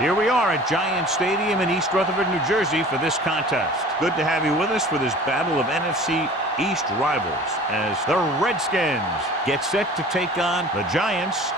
Here we are at Giant Stadium in East Rutherford, New Jersey for this contest. Good to have you with us for this battle of NFC East rivals as the Redskins get set to take on the Giants.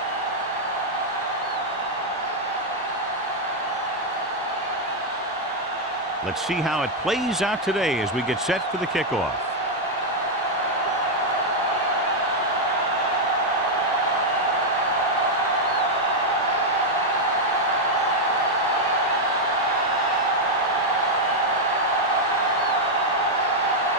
Let's see how it plays out today as we get set for the kickoff.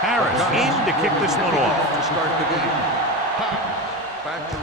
Harris in to kick this one off. To start the game.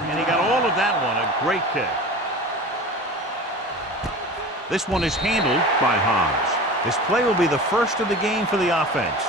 And he got all of that one. A great kick. This one is handled by Haas. This play will be the first of the game for the offense.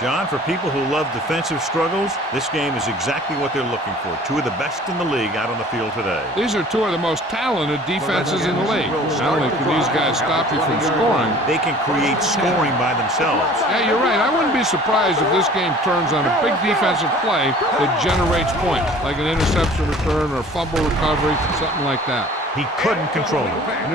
John, for people who love defensive struggles, this game is exactly what they're looking for. Two of the best in the league out on the field today. These are two of the most talented defenses in the league. Not only can these guys stop you from scoring, they can create scoring by themselves. Yeah, you're right. I wouldn't be surprised if this game turns on a big defensive play that generates points, like an interception return or a fumble recovery, something like that. He couldn't control it. And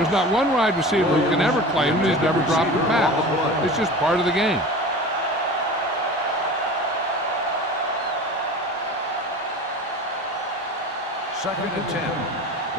there's not one wide receiver who can ever claim that he's never dropped a pass. It's just part of the game. Second and 10.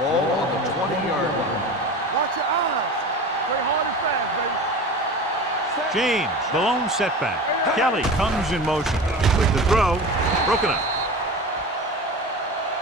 Ball on the 20-yard line. Watch your eyes. Play hard and fast, baby. James, the lone setback. Kelly comes in motion. With the throw, broken up.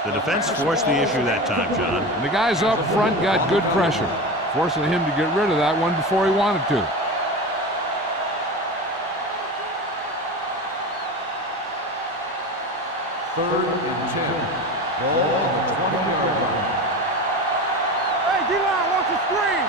The defense forced the issue that time, John. And the guys up front got good pressure, forcing him to get rid of that one before he wanted to. Third and 10. Ball on the 20-yard line. Hey, D-line, watch your screen.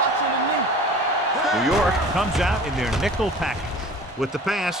Watching the knee. New York comes out in their nickel package. With the pass,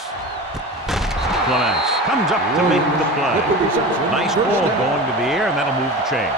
Clements comes up to make the play. Nice ball going to the air, and that'll move the chain.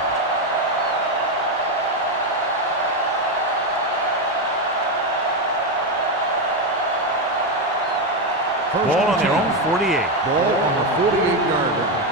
Ball on their own 48. Ball on the 48-yard line.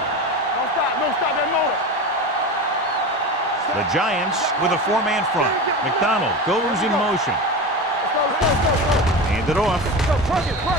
Don't stop that motor. The Giants with a four-man front. McDonald goes in motion. Hand it off.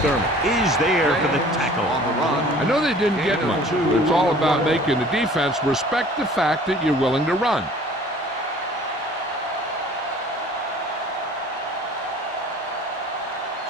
Thurman is there for the tackle. On the run. I know they didn't get much, but it's all about making the defense respect the fact that you're willing to run.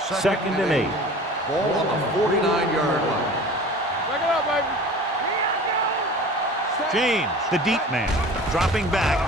Second and 8. Ball on the 49-yard line. Back it up, baby. James, the deep man, dropping back.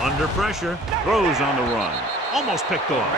Under pressure, throws on the run. Almost picked off.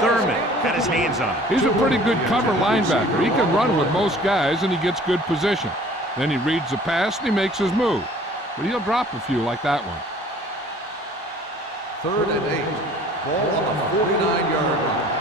Thurman had his hands on it. He's a pretty good cover linebacker. He can run with most guys, and he gets good position. Then he reads the pass, and he makes his move. But he'll drop a few like that one. Third and 8. Ball on the 49-yard line.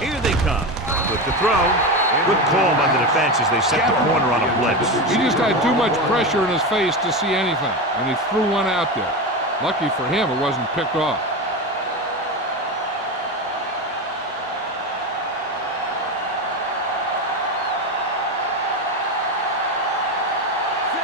Here they come with the throw. Good call by the defense as they set the corner on a blitz. He just had too much pressure in his face to see anything, and he threw one out there. Lucky for him, it wasn't picked off.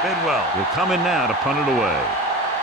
Bidwell will come in now to punt it away.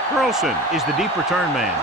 Burleson is the deep return man.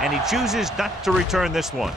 And he chooses not to return this one.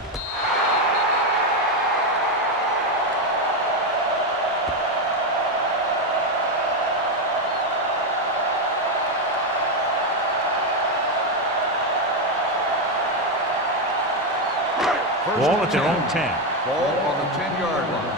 Ball at their own 10. Ball on the 10-yard line.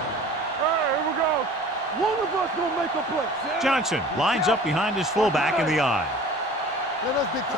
Hey, here we go. One of us gonna make a play. Johnson lines up behind his fullback in the eye. Let us dictate.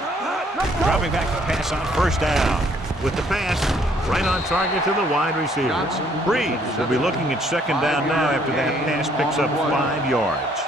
Dropping back to pass on first down. With the pass, right on target to the wide receiver. Breeze will be looking at second down now after that pass picks up 5 yards.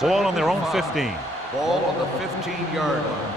Ball on their own 15. Ball on the 15-yard line.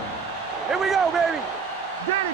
Here we go, baby. Danny.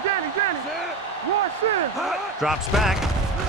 Roy Sims. Drops back.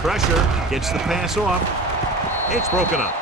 Pressure. Gets the pass off. It's broken up.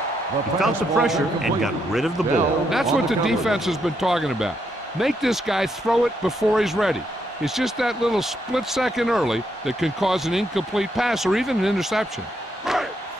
He felt the pressure and got rid of the ball. That's what the defense has been talking about. Make this guy throw it before he's ready. It's just that little split second early that can cause an incomplete pass or even an interception.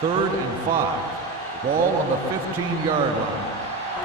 3rd and 5. Ball on the 15-yard line.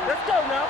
Let's go now.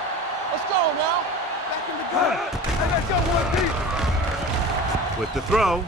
Back in the game. Hey, let's go, one deep. With the throw.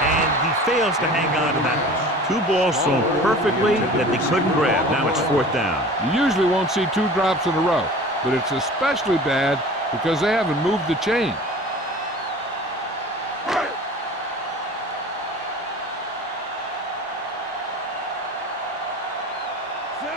And he fails to hang on to that one. 2 balls thrown perfectly that they couldn't grab. Now it's 4th down. You usually won't see 2 drops in a row, but it's especially bad because they haven't moved the chain.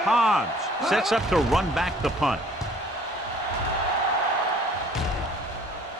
Hobbs sets up to run back the punt.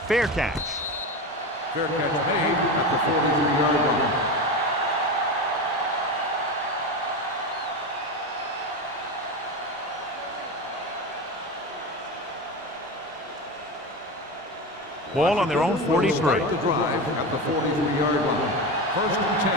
Fair catch. Fair catch made at the 43-yard line. Ball on their own 43. Start the drive at the 43-yard line. 1st and 10.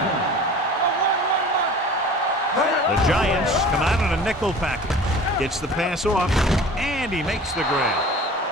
The Giants come out in a nickel package. Gets the pass off, and he makes the grab.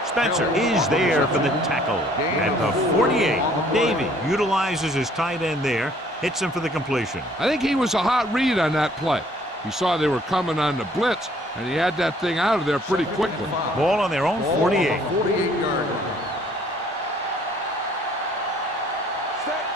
Spencer is there for the tackle at the 48. Davey utilizes his tight end there, hits him for the completion. I think he was a hot read on that play. He saw they were coming on the blitz, and he had that thing out of there pretty quickly. Ball on their own 48. 48-yard line.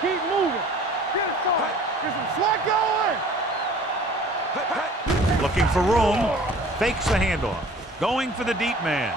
Keep moving. Get it started. Get some slack going. Looking for room. Fakes the handoff. Going for the deep man.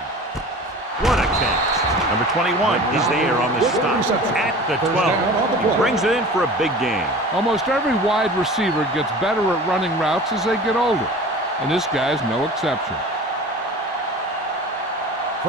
What a catch. Number 21 is there on the stop at the 12. He brings it in for a big gain. Almost every wide receiver gets better at running routes as they get older, and this guy's no exception.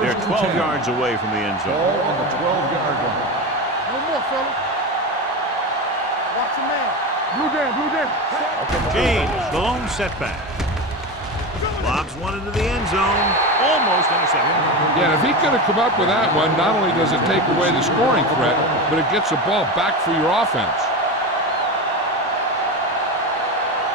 They're 12 yards away from the end zone. Ball on the 12-yard line. No more, fella. Watch your man. Blue down. James, the lone setback. Lobs one into the end zone. Almost intercepted. Yeah, if he could have come up with that one, not only does it take away the scoring threat, but it gets the ball back for your offense.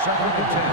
Second and 10.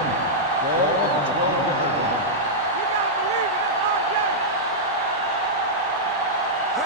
Ball on the 12-yard line.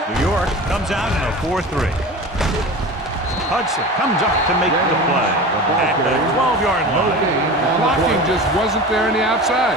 New York comes out in a 4-3. Hudson comes up to make the play at the 12-yard line. The blocking just wasn't there on the outside.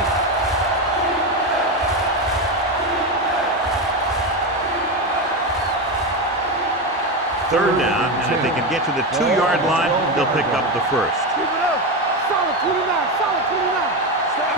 Third down, and if they can get to the 2-yard line, they'll pick up the first. Keep it up. Solid 29.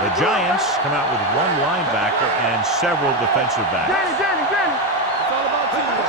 The Giants come out with 1 linebacker and several defensive backs. Danny. It's all about teamwork.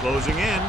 Closing in,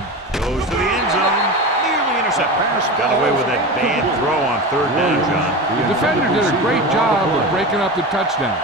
goes to the end zone, nearly intercepted. Got away with that bad throw on 3rd down, John. The defender did a great job of breaking up the touchdown,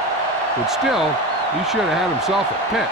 but still, he should have had himself a pick.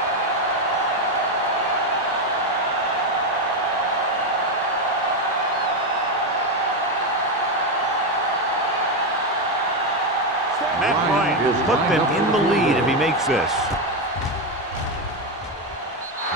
Matt Bryant will put them in the lead if he makes this.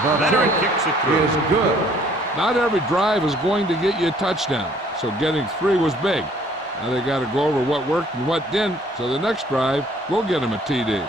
Veteran kicks it through. Is good. Not every drive is going to get you a touchdown, so getting 3 was big. Now they got to go over what worked and what didn't, so the next drive will get him a TD.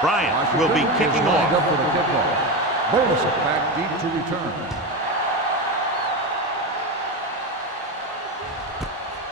Bryant will be kicking off. Up for the kickoff. Bonus it back deep to return.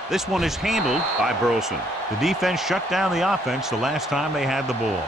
This one is handled by Burleson. The defense shut down the offense the last time they had the ball.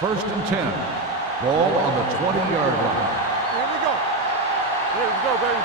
First and 10. Ball on the 20-yard line. Here we go. Here we go, baby.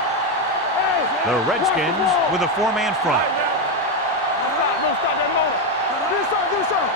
Hey, The Redskins with a four-man front. Stop that moment. Get some.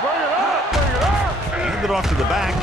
Bring it up. Handed off to the back.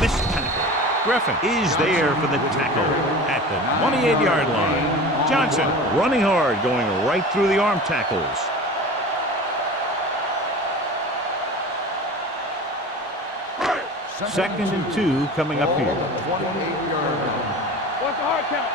Missed tackle. Griffin is there for the tackle at the 28-yard line. Johnson running hard, going right through the arm tackles. Second and 2 coming up here. 28-yard line. What's the hard count?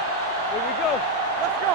Here we go. Let's go.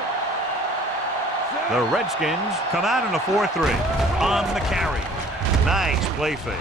The Redskins come out in a 4-3 on the carry. Nice play fake.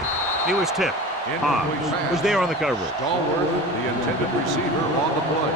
He was tipped. Hobbs was there on the coverage. Stallworth, the intended receiver, on the play.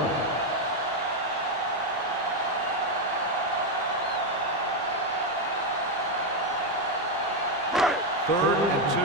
Third and 2.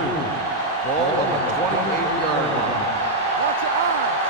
Ball on the 28-yard line. Watch your eyes.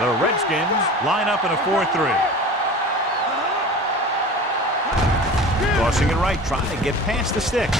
The Redskins line up in a 4-3. Crossing it right, trying to get past the sticks.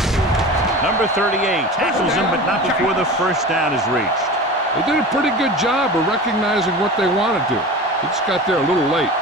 Number 38 tackles him, but not before the first down is reached. They did a pretty good job of recognizing what they wanted to. He just got there a little late.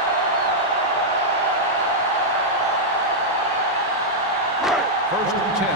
First and 10.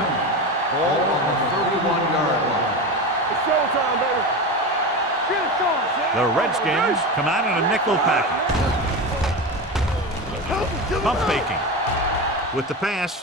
Ball on the 31-yard line. It's showtime, baby. Get it going. The Redskins come out in a nickel package. Pump faking. With the pass.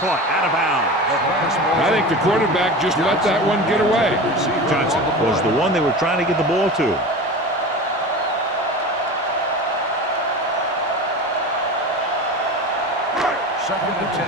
Caught out of bounds. I think the quarterback just let that one get away. Johnson was the one they were trying to get the ball to. Second and 10.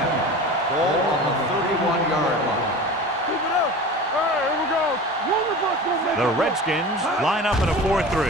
Ball on the 31-yard line. Keep it up. All right, here we go. One of us gonna make The it. Redskins line up in a 4-3.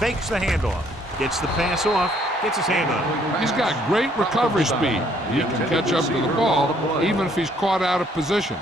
Fakes the handoff. Gets the pass off. Gets his hand on it. He's got great recovery speed. He can catch up to the ball even if he's caught out of position.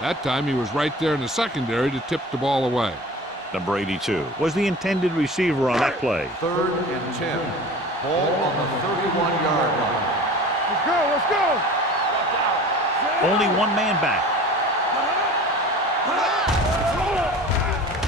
That time he was right there in the secondary to tip the ball away. Number 82 was the intended receiver on that play. Third and 10. Ball on the 31-yard line. Let's go. Let's go. Only one man back.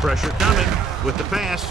Pressure coming with the pass.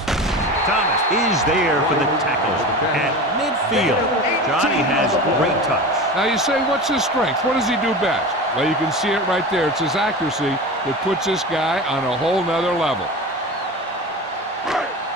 Thomas is there for the tackle at midfield. Johnny has great touch. Now you say, what's his strength? What does he do best? Well, you can see it right there. It's his accuracy that puts this guy on a whole nother level.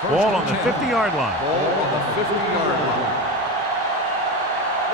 Ball on the 50-yard line. Ball on the 50-yard line.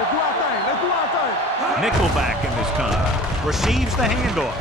Let's do our thing. Let's do our thing. Nickelback in this time. Receives the handoff.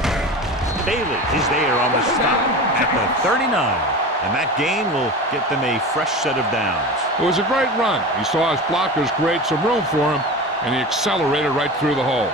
Bailey is there on the stop at the 39. And that gain will get them a fresh set of downs. It was a great run. He saw his blockers create some room for him, and he accelerated right through the hole.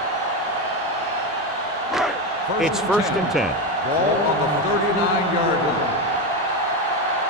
It's first and 10. Ball on the 39-yard line.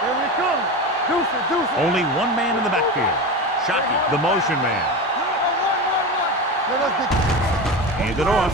Here we come. Deuce it. Only one man in the backfield. Shockey, the motion man. Let us get Hand it off.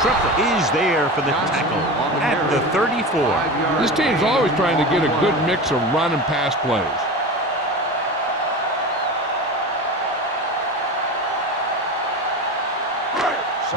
Triplett is there for the tackle at the 34. This team's always trying to get a good mix of run and pass plays.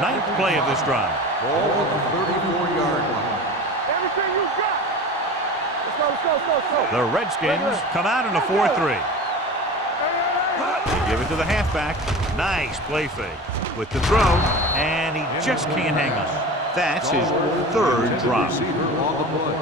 Ninth play of this drive. Ball on the 34-yard line. everything you got. Let's go. The Redskins come out in a 4-3. They give it to the halfback. Nice play fake with the throw, and he just can't hang on. That's his third drop. Receiver on the play.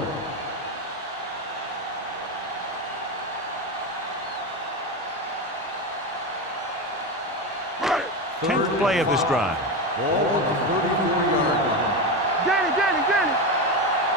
Tenth play of this drive. Ball on the 34-yard line. Get it.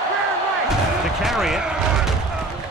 Very right. To carry it.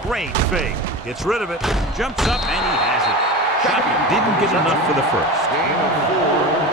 Great fake. Gets rid of it. Jumps up, and he has it. Shockey didn't get enough for the first. Gain of 4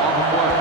on the play.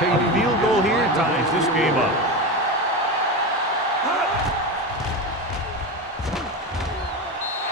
A field goal here ties this game up.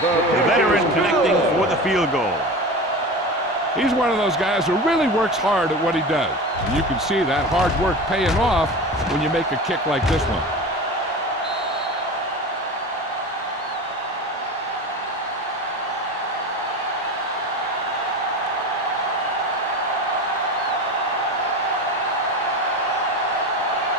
The veteran connecting for the field goal. He's one of those guys who really works hard at what he does. And you can see that hard work paying off when you make a kick like this one.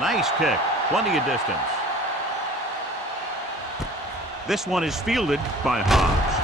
Nice kick. Plenty of distance. This one is fielded by Hobbs.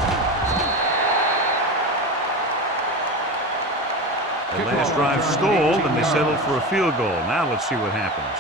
The last drive stalled, and they settled for a field goal. Now let's see what happens.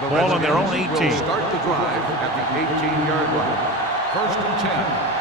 Ball on their own 18. Start the drive at the 18-yard line. First and 10.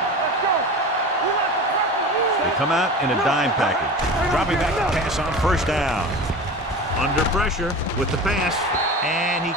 They come out in a dime package. Dropping back to pass on first down. Under pressure with the pass. And he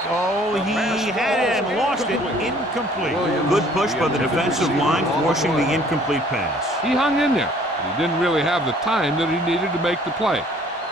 had it and lost it. Incomplete. Good push by the defensive line, forcing the incomplete pass. He hung in there. He didn't really have the time that he needed to make the play.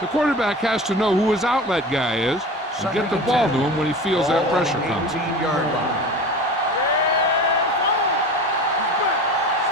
The quarterback has to know who his outlet guy is and get the ball to him when he feels that pressure coming.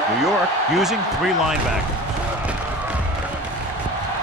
New York using 3 linebackers.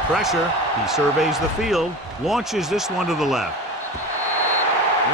Pressure. He surveys the field, launches this one to the left.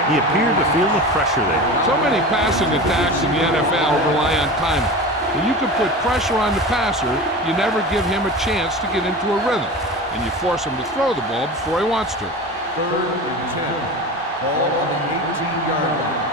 He appeared to feel the pressure there. So many passing attacks in the NFL rely on timing. When you can put pressure on the passer, you never give him a chance to get into a rhythm, and you force him to throw the ball before he wants to. Third and 10. Ball on the 18-yard line.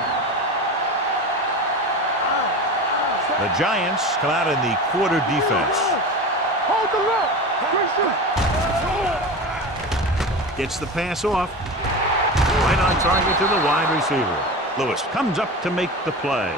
The Giants come out in the quarter defense. Hold the look. Gets the pass off. Right on target to the wide receiver. Lewis comes up to make the play.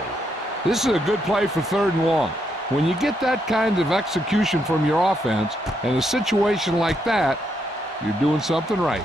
This is a good play for 3rd and long. When you get that kind of execution from your offense in a situation like that, you're doing something right.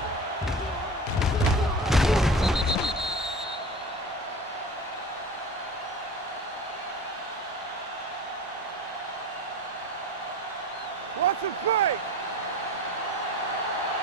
Watch it play.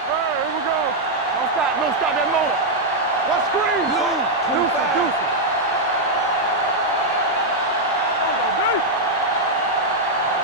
Hey, here we go. Don't stop that motor. What screen? Deuce.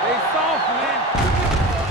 They soft, man.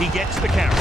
He gets the carry.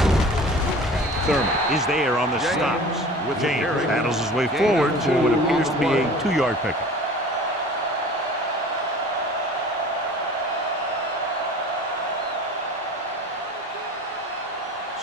Thurman is there on the stops. James battles his way forward for what appears to be a 2-yard pickup.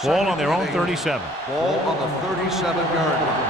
Ball on their own 37. Ball on the 37-yard line.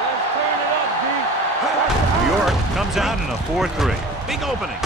Let's turn it up, D. New York comes out in a 4-3. Big opening.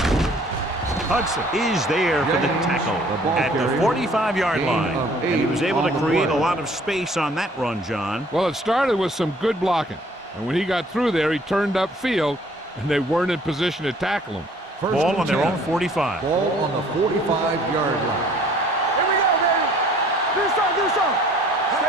Hudson is there for the tackle at the 45-yard line. And he was able to create a lot of space on that run, John. Well, it started with some good blocking. And when he got through there, he turned upfield, and they weren't in position to tackle him. Ball on their own 45. Ball on the 45-yard line.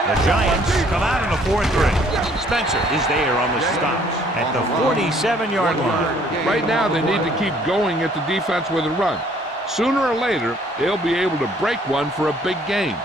The Giants come out in a 4-3. Spencer is there on the stops at the 47-yard line. Right now, they need to keep going at the defense with a run. Sooner or later, they'll be able to break one for a big gain.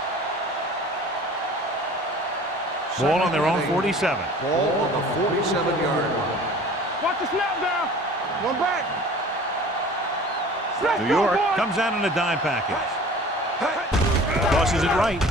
Ball on their own 47. Ball on the 47-yard line. Watch the snap down. One back. New York comes out in a dime package. Tosses it right.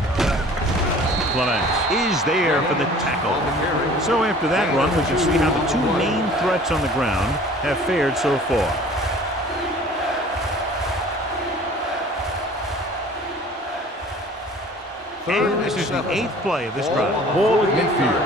Clements is there for the tackle. So after that run, we can see how the 2 main threats on the ground have fared so far. And this is the 8th play of this drive. Ball at midfield.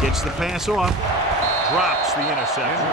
Gets the pass off. Drops the interception.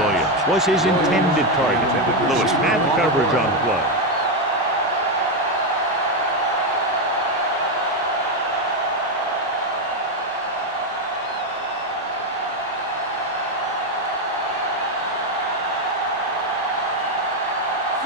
Williams was his intended target. Lewis had the coverage on the play.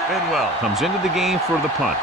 Bedwell comes into the game for the punt.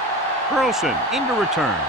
Burleson into return.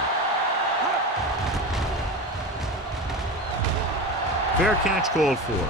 Fair catch called for.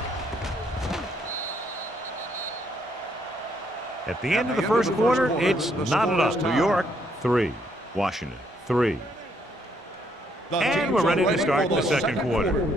At the end of the first quarter, it's knotted up. New York, 3. Washington, 3. And we're ready to start the second quarter.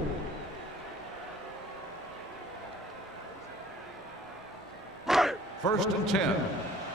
First and 10.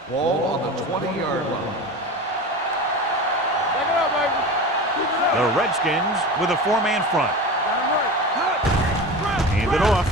Ball on the 20-yard line. Back it up, baby. Keep it up. The Redskins with a 4-man front. Hand it off.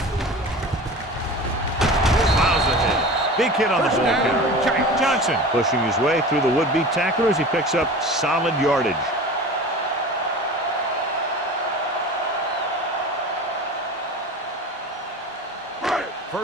Miles ahead. Big hit on the ball carrier. Johnson pushing his way through the would-be tacklers. He picks up solid yardage.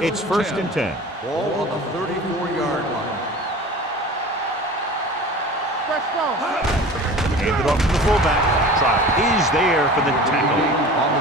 It's first and 10. Ball on the 34-yard line. Fresh strong. Hand it off to the fullback. Trot is there for the tackle.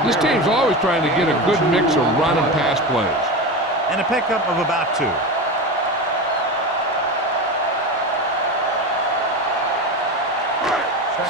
This team's always trying to get a good mix of run and pass plays. And a pickup of about 2.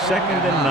Second and 9.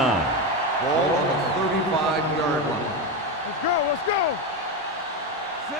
Ball on the 35-yard line. Let's go, let's go.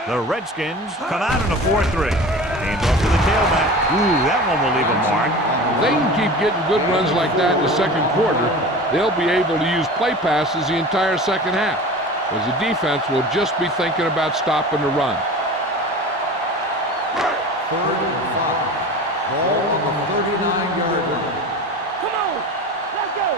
The Redskins come out in a 4-3. Hand off to the tailback. Ooh, that one will leave a mark. If they can keep getting good runs like that in the second quarter, they'll be able to use play passes the entire second half, as the defense will just be thinking about stopping the run. Third and 5. Ball on the 39-yard line. Come on, let's go.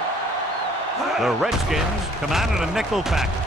The Redskins come out in a nickel package.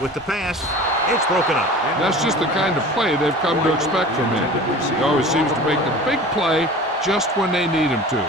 With the pass, it's broken up. That's just the kind of play they've come to expect from him. He always seems to make the big play just when they need him to.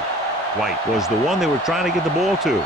White was the one they were trying to get the ball to.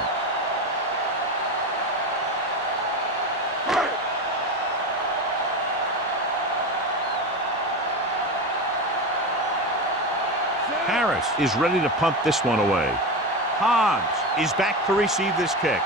Harris is ready to punt this one away. Hobbs is back to receive this kick.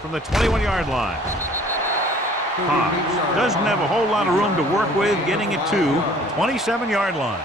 From the 21-yard line. Hobbs doesn't have a whole lot of room to work with, getting it to 27-yard line.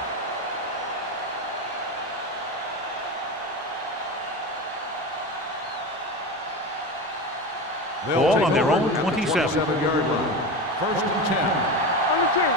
Ball on their own 27. 27-yard line. First and 10. On the 10.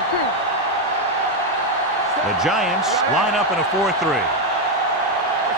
The Giants line up in a 4-3. Let's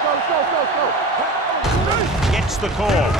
go, let's go, let's go, let's go. Gets the call.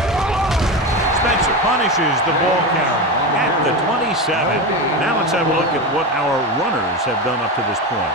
Spencer punishes the ball carrier at the 27. Now let's have a look at what our runners have done up to this point.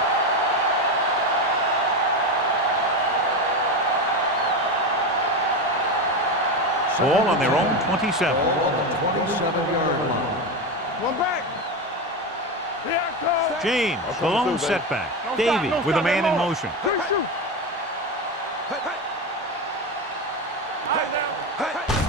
Ball on their own 27. Ball on the 27-yard line. One back. Here I come. James, the lone setback. Davey with a man in motion. Quick shoot.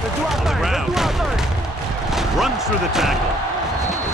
Let's do our On the thing. ground. Let's do our thing. Runs through the tackle.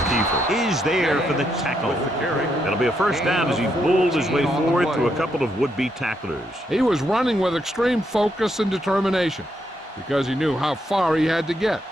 Kiefer is there for the tackle. That'll be a first down as he bulled his way forward through a couple of would-be tacklers. He was running with extreme focus and determination because he knew how far he had to get.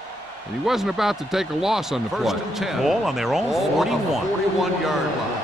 And he wasn't about to take a loss on the play. First and 10. Ball on their own Ball 41. on the 41-yard line.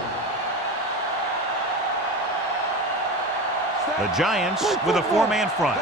The Giants with a 4-man front.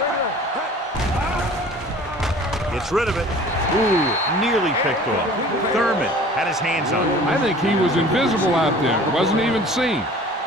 Gets rid of it. Ooh, nearly picked off. Thurman had his hands on it. I think he was invisible out there. Wasn't even seen.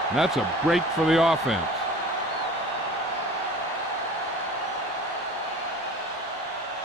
And that's a break for the offense.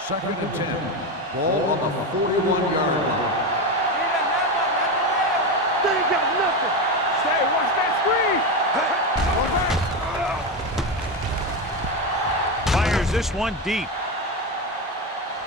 Second and 10. Ball on the 41-yard line. They ain't got nothing. Stay, watch that screen. Fires this one deep.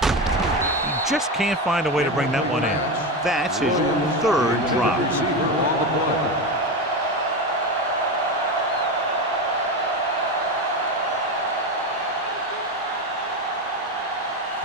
He just can't find a way to bring that one in. That's his third drop. Receiver on the play.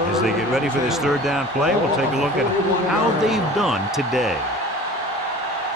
As they get ready for this third down play, we'll take a look at how they've done today.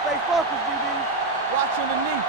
Stay focused, DB. Watching the knee.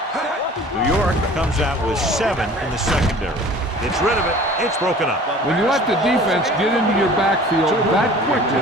New York comes out with 7 in the secondary. Gets rid of it. It's broken up. When you let the defense get into your backfield that quickly,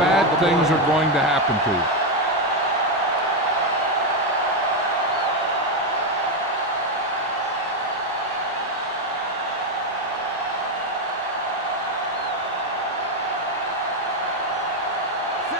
bad things are going to happen to you.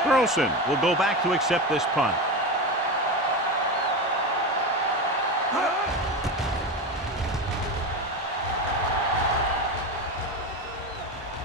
Burleson will go back to accept this punt.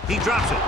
He drops it.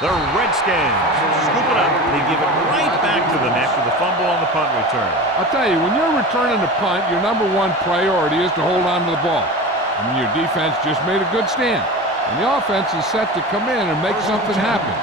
The Redskins scoop it up. They give it right back to the net for the fumble on the punt return. I'll tell you, when you're returning a punt, your number one priority is to hold on to the ball. I mean, your defense just made a good stand. And the offense is set to come in and make something happen.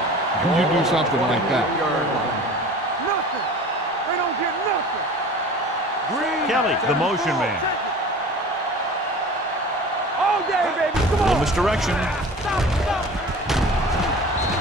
And you do something like that. Nothing. They don't get nothing. Kelly, the motion man. All day, baby. Come on. Little misdirection. Stop.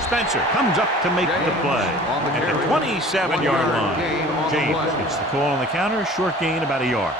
Spencer comes up to make the play at the 27-yard line. James gets the call on the counter. Short gain, about a yard.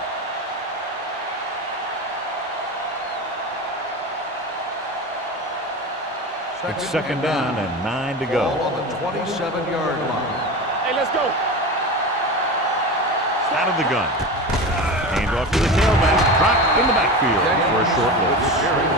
It's second down and 9 to go. Ball on the 27-yard line. Hey, let's go. Out of the gun. Hand off to the tailback. Dropped in the backfield for a short loss.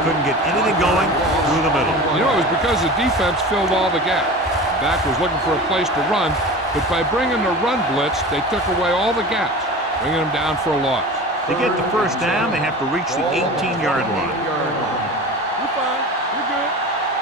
Couldn't get anything going through the middle. You know, it was because the defense filled all the gaps. Back was looking for a place to run, but by bringing the run blitz, they took away all the gaps, bringing them down for a loss. To get the first down, they have to reach the 18-yard line. We're fine. We're good.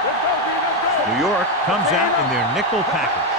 Let's go, B. Let's go. New York comes out in their nickel package.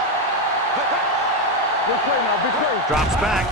Big play now. Big play. Drops back.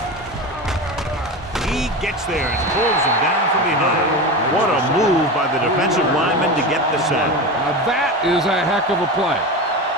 He gets there and pulls him down from behind. What a move by the defensive lineman to get the sack. Now that is a heck of a play.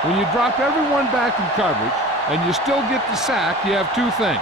When you drop everyone back in coverage and you still get the sack, you have two things.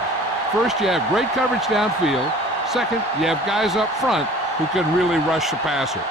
First, you have great coverage downfield. Second, you have guys up front who can really rush the passer.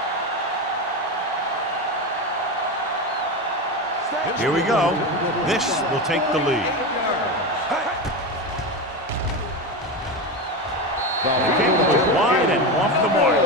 Here we go. This will take the lead. The kick was wide and off the mark.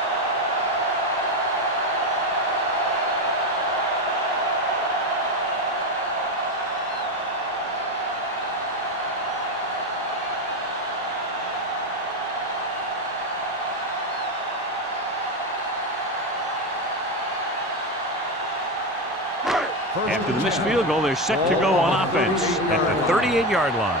After the missed field goal, they're set to go on offense at the 38-yard line.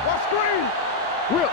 Will.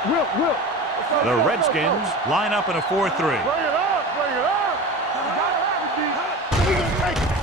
The Redskins line up in a 4-3. Bring it up.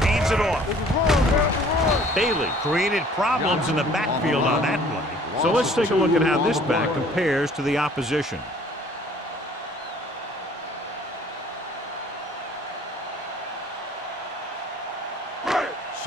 Hands it off. Bailey created problems in the backfield on that play. So let's take a look at how this back compares to the opposition.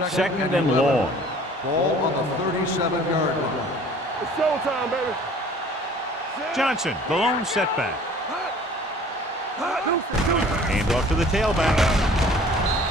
Second and long. Ball on the 37-yard line. It's showtime, baby. Johnson, the lone setback. Hand off to the tailback.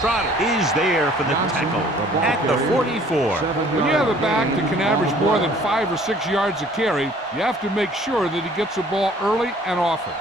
Trotter is there for the tackle at the 44. When you have a back that can average more than 5 or 6 yards a carry, you have to make sure that he gets the ball early and often.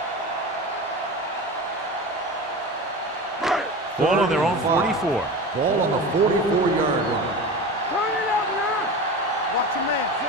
Ball on their own 44. Ball on the 44-yard line.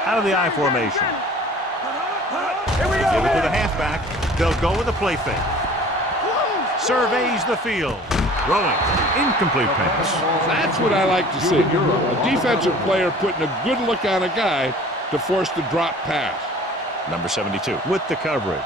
Out of the I formation. Here we go. Give it to the halfback. They'll go with a play fake. Surveys the field. Throwing. Incomplete pass. That's what I like to see. A defensive player putting a good look on a guy to force the drop pass. Number 72 with the coverage.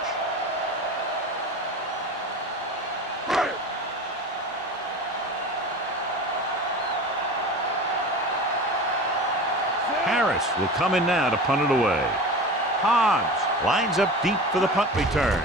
Harris will come in now to punt it away. Hobbs lines up deep for the punt return.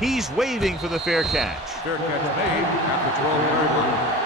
He's waving for the fair catch. Fair catch made at the 12-yard line.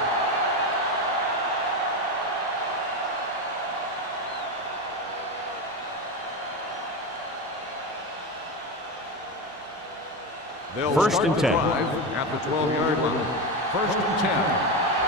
They'll First and 10. At the 12-yard line. First and 10.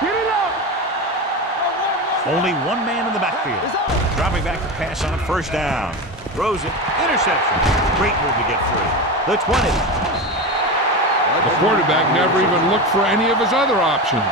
Get it up. Only one man in the backfield. Dropping back to pass on first down. Throws it. Interception. Great move to get free. The 20. The quarterback never even looked for any of his other options.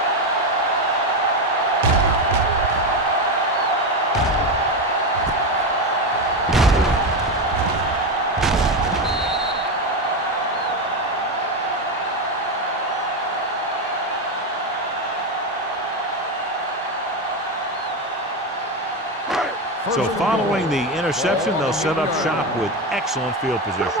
So following the interception, they'll set up shop with excellent field position.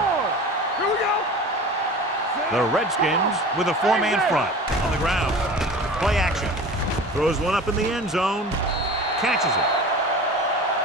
Here we go. The Redskins with a four-man front on the ground. Play action. Throws one up in the end zone. Catches it.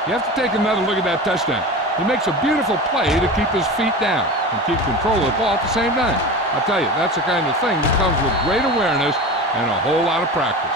You have to take another look at that touchdown. He makes a beautiful play to keep his feet down and keep control of the ball at the same time. I'll tell you, that's the kind of thing that comes with great awareness and a whole lot of practice.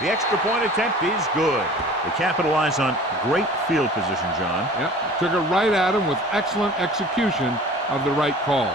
The extra point attempt is good. They capitalize on great field position, John. Yep, took it right at him with excellent execution of the right call.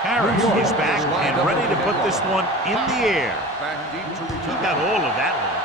Harris is back and ready to put this one in the air. Back deep to He return. got all of that one.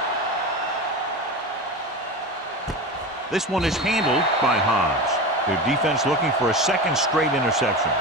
This one is handled by Hobbs. Their defense looking for a second straight interception.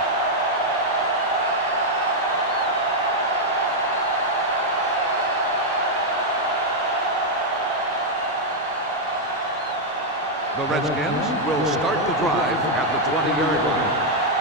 The Redskins will start the drive at the 20-yard line.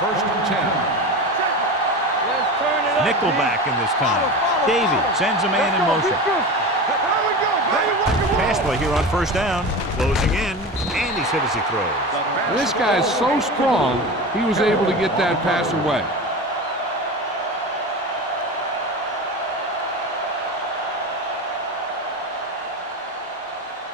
1st and 10. Let's turn it up. Nickelback in this time. Davey sends a man in motion. Pass play here on 1st down. Closing in, and he's hit as he throws. This guy's so strong, he was able to get that pass away.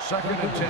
Second and 10.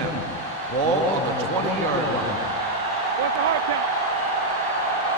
Ball on the 20-yard line. What's the hard count?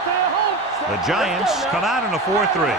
Stay at home. The Giants come out in a 4-3.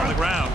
On the ground.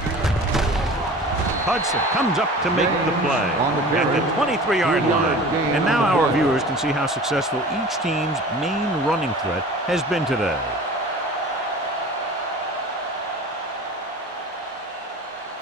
Hudson comes up to make the play at the 23-yard line. And now our viewers can see how successful each team's main running threat has been today.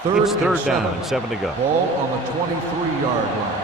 It's 3rd down and 7 to go. Ball on the 23-yard line.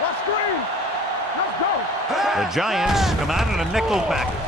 Let's screen. Let's go. The Giants come out in a nickel package.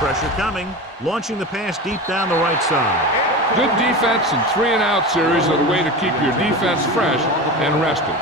Pressure coming, launching the pass deep down the right side. Good defense and 3-and-out series are the way to keep your defense fresh and rested.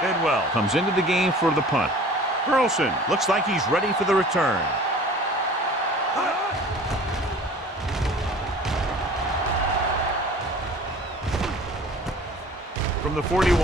Bidwell comes into the game for the punt. Burleson looks like he's ready for the return. From the 41.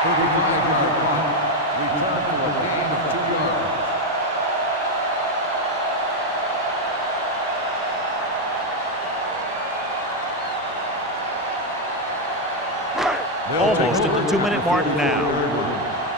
35-yard punt. Return for a gain of 2 yards. Almost at the 2-minute mark now.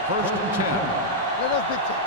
1st and 10. Let us dictate.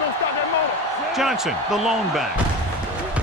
Don't stop that motor. Johnson, the lone back.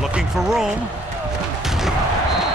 Looking for room.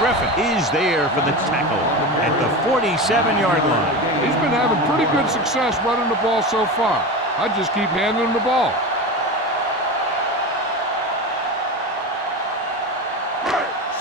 Griffin is there for the tackle at the 47-yard line. He's been having pretty good success running the ball so far. I just keep handing him the ball.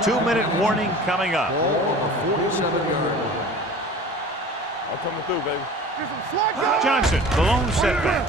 Two-minute warning coming up. Ball on the 47-yard line. I'm coming through, baby. Johnson, the lone setback.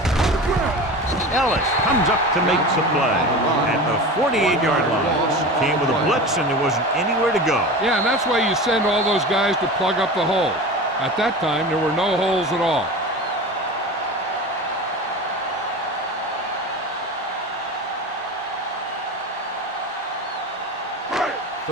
Ellis comes up to make the play at the 48-yard line. Came with a blitz and there wasn't anywhere to go. Yeah, and that's why you send all those guys to plug up the hole. At that time, there were no holes at all.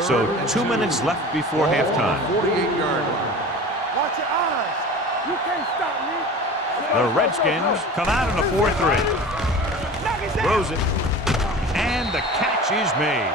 So 2 minutes left before halftime. 48-yard line. Watch your eyes. You can't stop me. The Redskins come out in a 4-3. Throws it. And the catch is made.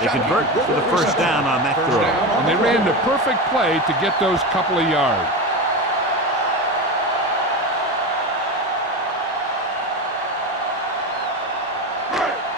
They convert for the first down on that throw. And they ran the perfect play to get those couple of yards.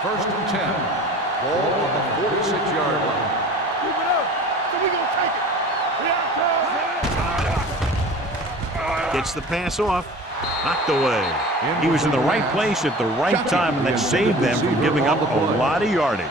First and 10. Ball on the 46-yard line. Keep it up. So we gonna take it. Gets the pass off. Knocked away. He was in the right place at the right time, and that saved them from giving up a lot of yardage.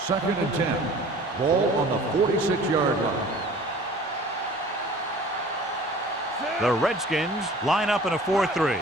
Second and 10. Ball on the 46-yard line. The Redskins line up in a 4-3.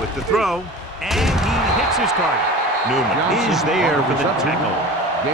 With the throw, and he hits his target. Newman is there for the tackle.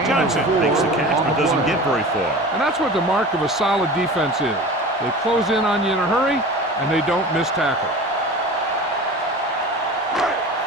Johnson makes the catch but doesn't get very far. And that's what the mark of a solid defense is. They close in on you in a hurry, and they don't miss tackle.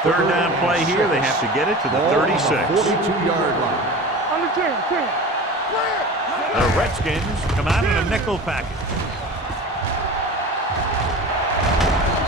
Third down play here. They have to get it to the 36. 42-yard line. Under 10. Play it. The Redskins come out in a nickel package.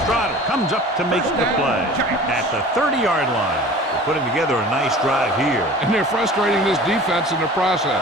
Stroud comes up to make the play at the 30-yard line. They're putting together a nice drive here. And they're frustrating this defense in the process.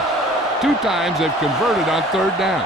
2 times they've converted on third down.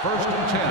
First and 10.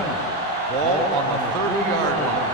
Ball on the 30-yard line.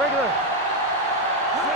Regular.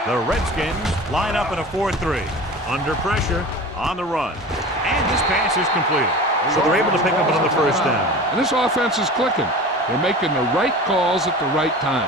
The Redskins line up in a 4-3. Under pressure, on the run. And this pass is completed. So they're able to pick up another first down. And this offense is clicking. They're making the right calls at the right time.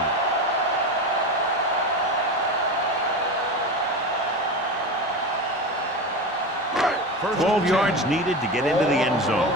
First 12 yards needed to get into the end zone.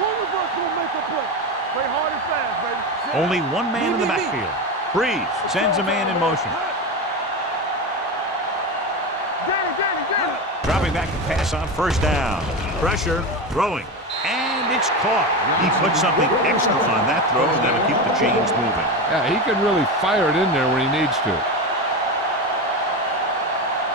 One of us will make a play. Play hard and fast, baby. Only one man in the backfield. Breeze sends a man in motion. Dropping back to pass on first down. Pressure, throwing, and it's caught. He put something extra on that throw, and that'll keep the chains moving. Yeah, he can really fire it in there when he needs to.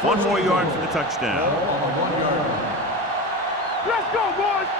One more yard for the touchdown. Let's go, boys.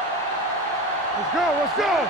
Let's go. Let's go.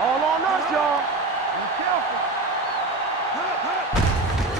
All on us, y'all. Be careful.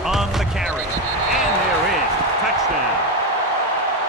On the carry, and they're in. Touchdown.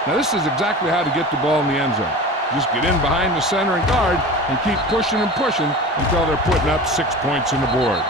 Now this is exactly how to get the ball in the end zone. Just get in behind the center and guard and keep pushing and pushing until they're putting up 6 points on the board.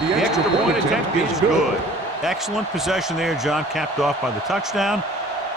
The extra point attempt is good. Excellent possession there, John, capped off by the touchdown.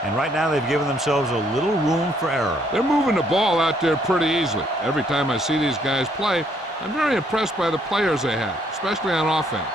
And right now they've given themselves a little room for error. They're moving the ball out there pretty easily. Every time I see these guys play, I'm very impressed by the players they have, especially on offense.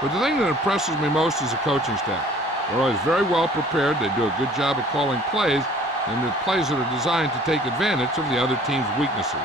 But the thing that impresses me most is the coaching staff. They're always very well prepared. They do a good job of calling plays, and the plays that are designed to take advantage of the other team's weaknesses.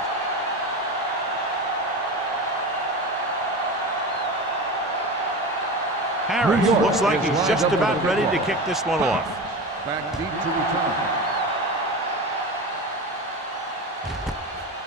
Harris looks like he's just about ready to kick this one off. Back deep to return.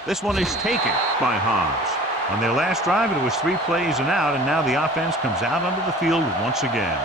This one is taken by Hobbs. On their last drive, it was 3 plays and out, and now the offense comes out onto the field once again.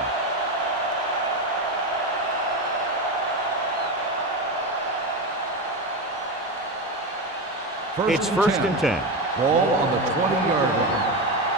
It's first and 10. Ball on the 20-yard line.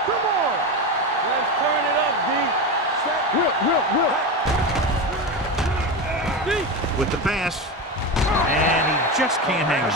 Come on. Let's turn it up, D. Whip. With the pass, and he just can't hang on.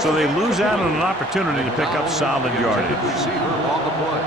So they lose out on an opportunity to pick up solid yardage. Receiver on the play.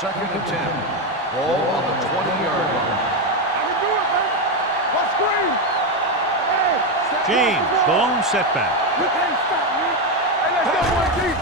Second and 10. Ball on the 20-yard line. I can do it, baby. Let's screen. Hey, James, the lone setback. You can't stop me. Hey, let's go, one deep.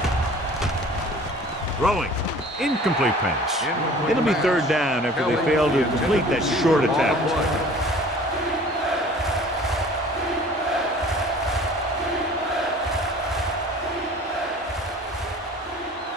Throwing. Incomplete pass. It'll be third down after they fail to complete that short attempt.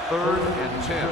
Third and 10.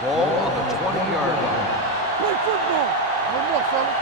Ball on the 20-yard line. Play football. No more, fella.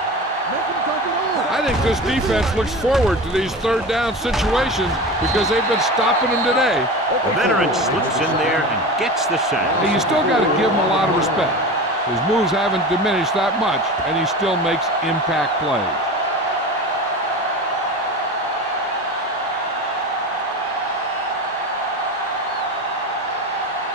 Make him come it on. I think this defense looks forward to these third down situations because they've been stopping them today. The veteran slips in there and gets the sack. Hey, you still got to give him a lot of respect. His moves haven't diminished that much, and he still makes impact plays.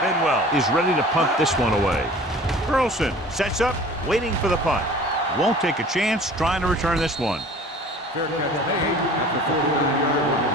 Bedwell is ready to punt this one away. Burleson sets up, waiting for the punt. Won't take a chance trying to return this one. Fair catch made at the 49-yard line.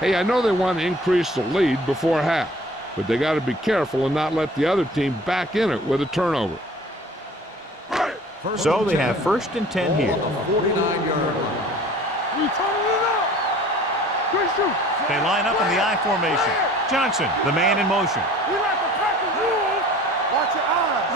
Hey, I know they want to increase the lead before half, but they got to be careful and not let the other team back in it with a turnover. So they have first and 10 here. On the 49-yard line. We turning it up. Good shoot. They line up in the I formation. Johnson, the man in motion. We like to crack the rules. Watch your eyes.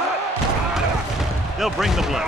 They'll bring the blitz.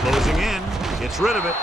Closing in, gets rid of it.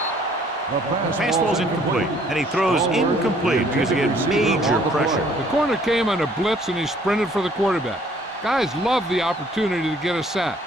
The Pass ball's incomplete, and he throws incomplete because he had major pressure. The corner came on a blitz, and he sprinted for the quarterback. Guys love the opportunity to get a sack,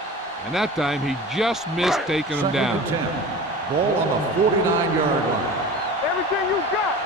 and that time he just missed taking him down. Second and 10. Ball on the 49-yard line. Everything you got.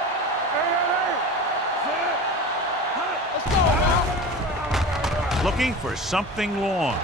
Let's go, man. Looking for something long.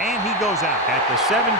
And he goes out at the 17.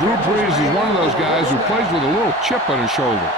Drew Brees is one of those guys who plays with a little chip on his shoulder.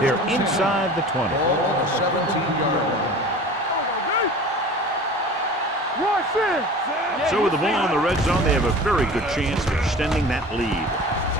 They're inside the 20. Ball on the 17-yard line. So with the ball in the red zone, they have a very good chance of extending that lead.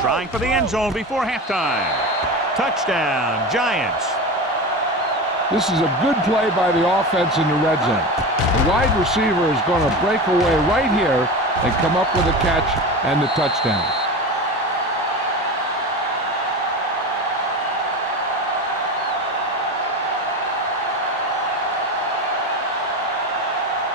Trying for the end zone before halftime. Touchdown, Giants. This is a good play by the offense in the red zone. The wide receiver is going to break away right here and come up with a catch and the touchdown.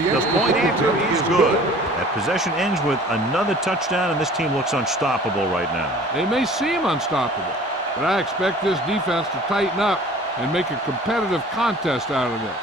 The point after is good. That possession ends with another touchdown, and this team looks unstoppable right now. They may seem unstoppable, but I expect this defense to tighten up and make a competitive contest out of this.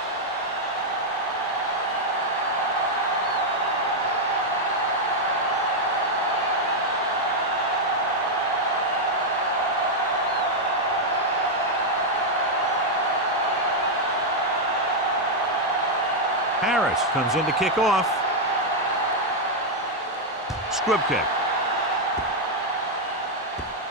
Harris comes in to kick off. Squib kick.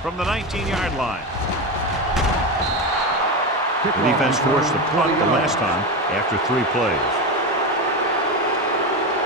From the 19-yard line. The defense forced the punt the last time after 3 plays.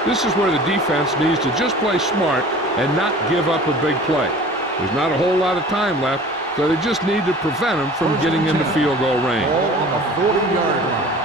This is where the defense needs to just play smart and not give up a big play. There's not a whole lot of time left, so they just need to prevent them from getting into field goal range. Ball on the 40-yard line.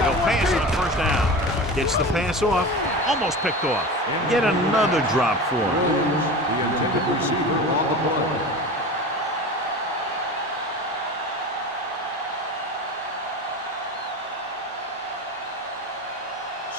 They'll pass on first down. Gets the pass off. Almost picked off. Yet another drop for him. The intended receiver on the play.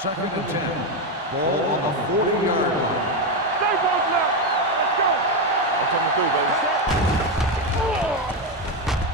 Second and 10. Ball on the 40-yard line. Stay both left. Let's go. I'm coming through, baby.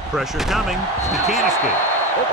Pressure coming. He can't escape.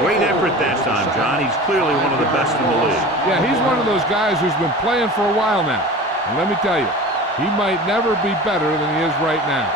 Great effort that time, John. He's clearly one of the best in the league. Yeah, he's one of those guys who's been playing for a while now. And let me tell you, he might never be better than he is right now.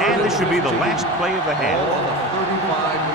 And this should be the last play of the half. Ball on the 35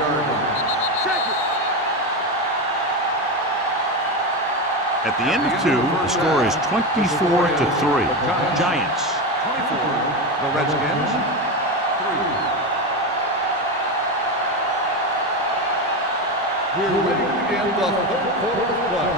At the end of 2, the score is 24-3. Giants. 24. The Redskins. 3. We're ready to begin the third quarter of play.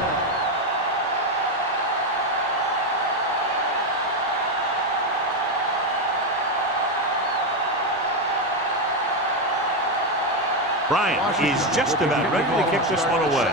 Bryant is just about ready to kick this one away.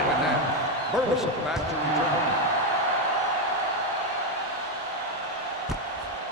Burleson back to return.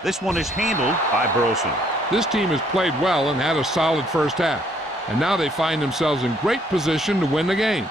This one is handled by Burleson. This team has played well and had a solid first half. And now they find themselves in great position to win the game.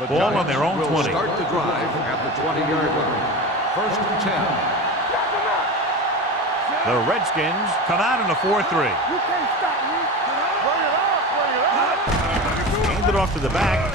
The Ball on their own will 20. Start the drive at the 20-yard line. 1st and 10. The Redskins come out in a 4-3. You can't stop me. Bring it up, bring it up. Hand it off to the back.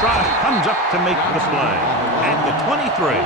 Trot comes up to make the play. And the 23.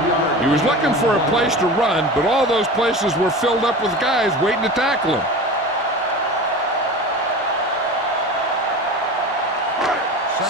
He was looking for a place to run, but all those places were filled up with guys waiting to tackle him.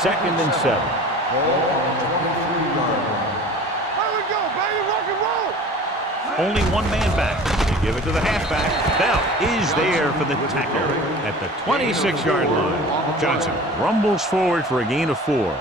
Second and 7. Ball on the 23-yard line. Here we go, baby, rock and roll. Only one man back. They give it to the halfback. Bell is there for the tackle at the 26-yard line. Johnson rumbles forward for a gain of 4.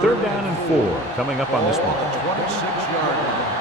Third down and 4 coming up on this one. 26-yard line.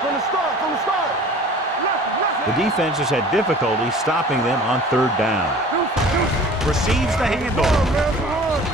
From the start, from the start. The defense has had difficulty stopping them on third down. Receives the handoff.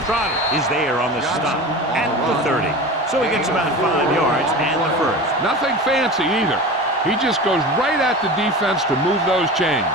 Trotter is there on the stop at the 30. So he gets about 5 yards and the first. Nothing fancy either. He just goes right at the defense to move those chains.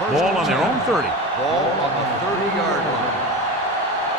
Ball on their own 30. Ball on the 30-yard line.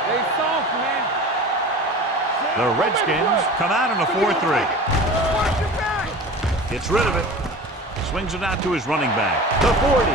They soft, man. The Redskins come out in a 4-3. Gets rid of it. Swings it out to his running back. The 40.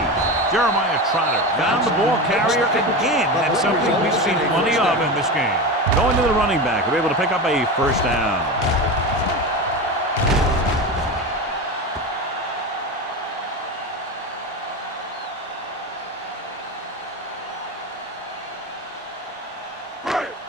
Jeremiah Trotter found the ball carrier again. That's something we've seen plenty of in this game. Going to the running back. We're able to pick up a first down.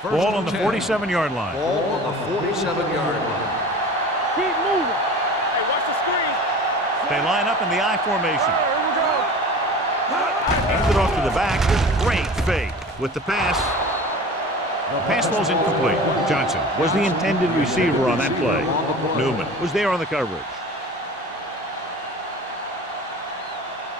Ball on the 47-yard line. Ball on the 47-yard line. Keep moving. Hey, watch the screen. They line up in the I formation. Here we go. Hands it off to the back. Great fake with the pass. The pass ball's incomplete. Johnson was the intended receiver on that play. Newman was there on the coverage.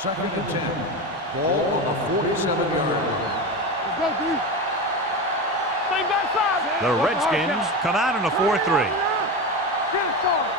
Second and 10. Ball on the 47-yard line. Let's go, D. Stay backside. The Redskins come out in a 4-3. Get it started.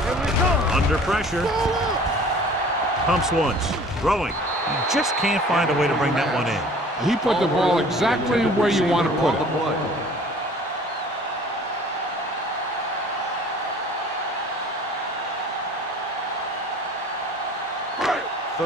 Here we go. Under pressure. Pumps once. Throwing. He just can't find a way to bring that one in. He put the ball exactly where you want to put it.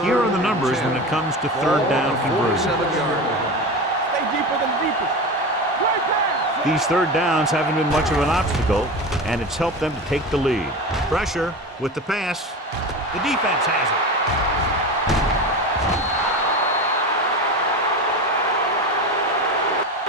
Here are the numbers when it comes to third down conversions. Stay deeper than deepest. Right pass. These third downs haven't been much of an obstacle, and it's helped them to take the lead. Pressure with the pass. The defense has it.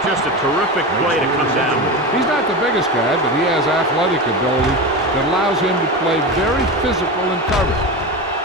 Just a terrific play to come down with. He's not the biggest guy, but he has athletic ability that allows him to play very physical in coverage.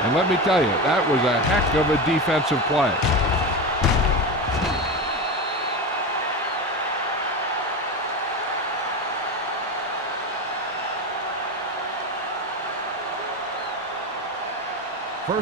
And let me tell you, that was a heck of a defensive play.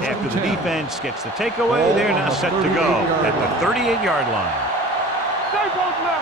After the defense gets the takeaway, they're now set to go at the 38-yard line. Stay close now.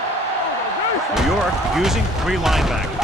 New York using 3 linebackers.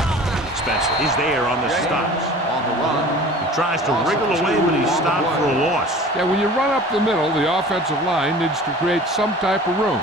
Spencer is there on the stops. On the run. He tries to wriggle away, but he's stopped for a loss. Yeah, when you run up the middle, the offensive line needs to create some type of room.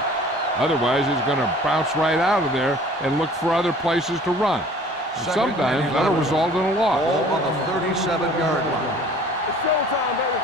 Otherwise, it's going to bounce right out of there and look for other places to run. And sometimes that'll result in a loss. Ball on the 37-yard line. It's showtime, baby.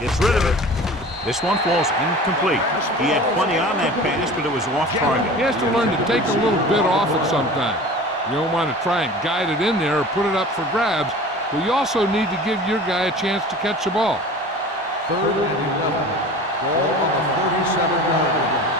Gets rid of it. This one falls incomplete. He had plenty on that pass, but it was off target. He has to learn to take a little bit off it sometime. You don't want to try and guide it in there or put it up for grabs, but you also need to give your guy a chance to catch the ball. 3rd and 11. Ball on the 37-yard line.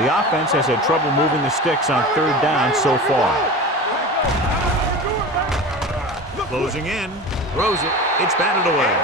The offense has had trouble moving the sticks on 3rd down so far. Closing in. Throws it. It's batted away.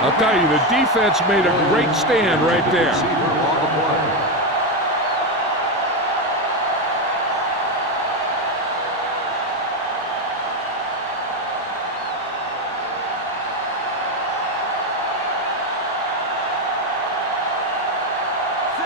I'll tell you, the defense made a great stand right there.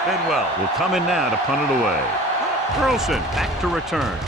Bedwell will come in now to punt it away. Burleson back to return.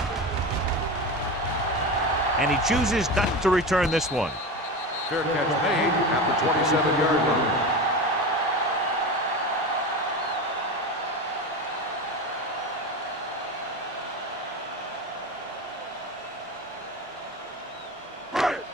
And he chooses not to return this one. Fair catch made at the 27-yard line.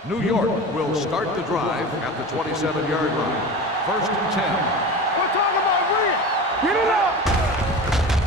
New York will start the drive at the 27-yard line. 1st and 10. We're talking about Green. Get it up.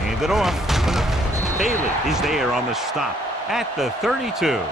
Hand it off. Bailey is there on the stop at the 32.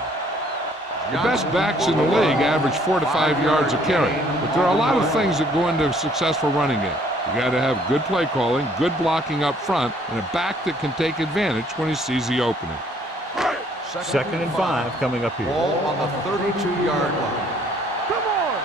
The best backs in the league average 4 to 5 yards a carry, but there are a lot of things that go into a successful running game. You got to have good play calling, good blocking up front, and a back that can take advantage when he sees the opening. 2nd and 5 coming up here. Ball on the 32-yard line. Come on.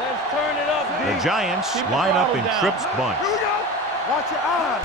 Let's turn it up, The Giants line up in trips bunch. Here we go. Watch your eyes.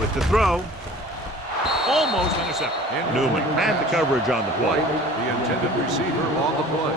With the throw. Almost intercepted. Newman had the coverage on the play. White, the intended receiver, on the play.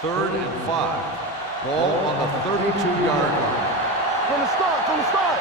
Third and 5. Ball on the 32-yard line. From the start.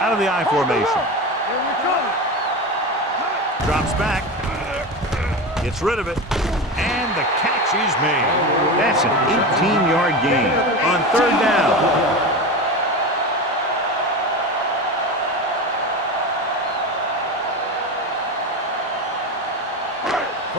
Out of the I formation. Here we come. Drops back. Gets rid of it. And the catch is made. That's an 18-yard gain on 3rd down.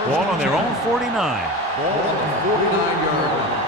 Ball on their own 49. Ball on the 49-yard line.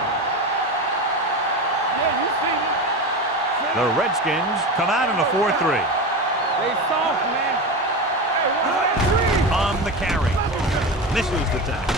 Yeah, you see me. The Redskins come out in a 4-3. They soft, man. Hey, On the carry. Misses the tackle.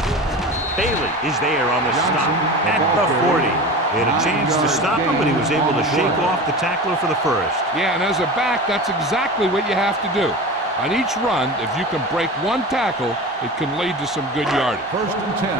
Bailey is there on the stop at the 40. They had a chance to stop him, but he was able to shake off the tackler for the first. Yeah, and as a back, that's exactly what you have to do. On each run, if you can break one tackle, it can lead to some good yardage. 1st and 10.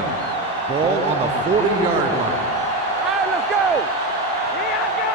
Ball on the 40-yard line. All right, let's go. Here I go.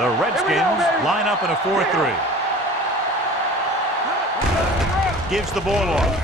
The Redskins line up in a 4-3. Gives the ball off.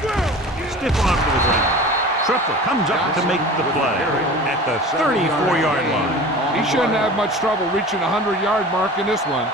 Stiff arm to the ground. Tripler comes up to make the play at the 34-yard line. He shouldn't have much trouble reaching the 100-yard mark in this one.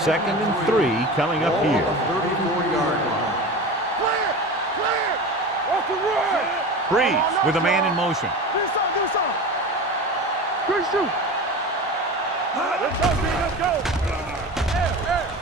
Second and 3 coming up here. 34-yard line. Clear. Off the run. Breeze with a man in motion. Do something. Good shoot. Let's go, B. Let's go.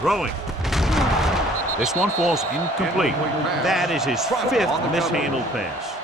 Throwing. This one falls incomplete. That is his 5th mishandled pass.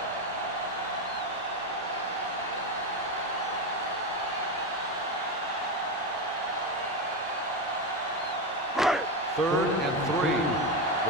Third and 3.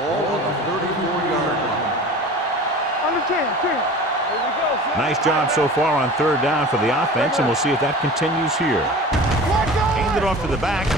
Ball on the 34-yard line. On the 10. Here we go. Nice job so far on 3rd down for the offense, and we'll see if that continues here. Hand it off to the back.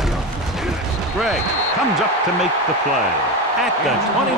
Gregg comes up to make the play at the 29.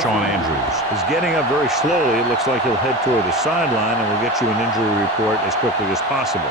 Sean Andrews is getting up very slowly. It looks like he'll head toward the sideline, and we'll get you an injury report as quickly as possible.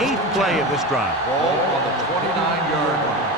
8th play of this drive. Ball on the 29-yard line.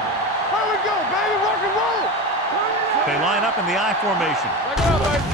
Here we go, baby. Rock and roll. They line up in the I formation.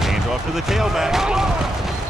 Hands off to the tailback.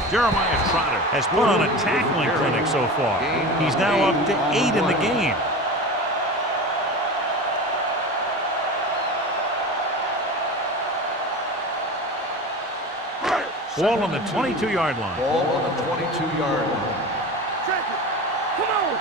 Jeremiah Trotter has put on a tackling clinic so far. He's now up to 8 in the game. Ball on the 22-yard line. Ball on the 22-yard line. Come on.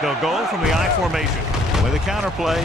They'll go from the I formation. With a counterplay.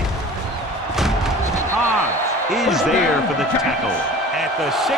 Hobbs is there for the tackle at the 16.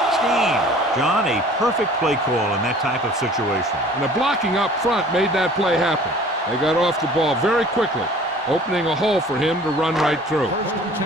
John, a perfect play call in that type of situation. And the blocking up front made that play happen. They got off the ball very quickly, opening a hole for him to run right through.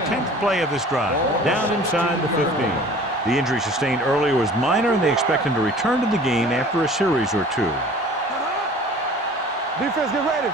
10th play of this drive, down inside the 15. The injury sustained earlier was minor, and they expect him to return to the game after a series or two. Defense, get ready.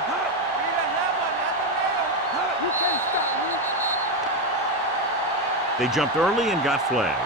You can't stop me. They jumped early and got flagged.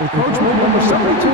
Encroachment number 72.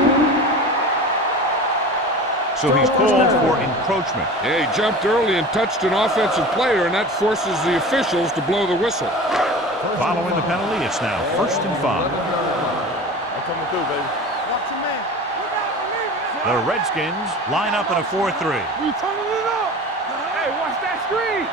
So he's called for encroachment. Yeah, he jumped early and touched an offensive player, and that forces the officials to blow the whistle. Following the penalty, it's now 1st and 5. I'm coming through, baby. Watch your man. The Redskins line up in a 4-3. We turning it up. Hey, watch that screen.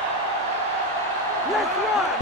Let's run.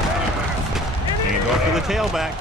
Hand off to the tailback.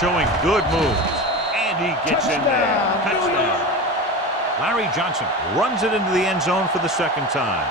Showing good moves. And he gets in there. Touchdown. Larry Johnson runs it into the end zone for the second time.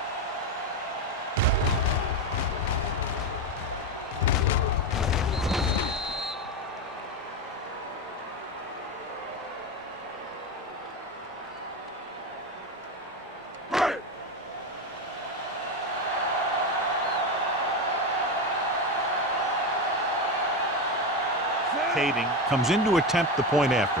Kading comes in to attempt the point after.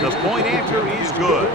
The point after is good.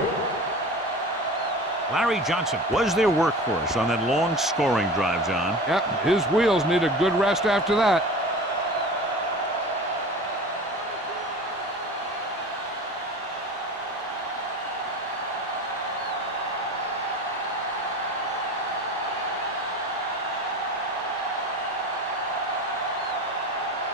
Larry Johnson was their workhorse on that long scoring drive, John. Yep, his wheels need a good rest after that.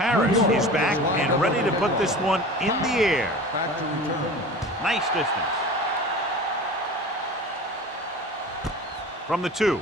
Harris is back and ready to put this one in the air. Nice distance. From the 2.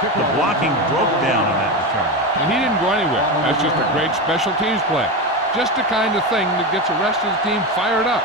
The blocking broke down on that return. And he didn't go anywhere. That's just a great special teams play. Just the kind of thing that gets the rest of the team fired up.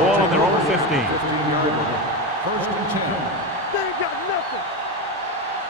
Ball on their own 15. 1st and 10. They ain't got nothing.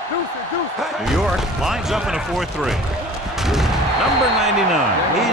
Deuce. New York lines up in a 4-3. Number 99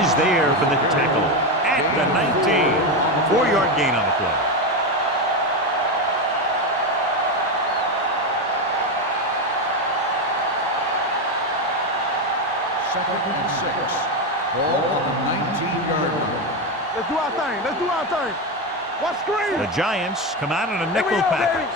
is there for the tackle at the 19. 4-yard gain on the play. Second and 6. Ball on the 19-yard line. Let's do our thing. Let's do our thing. Watch screen. The Giants come out in a nickel package.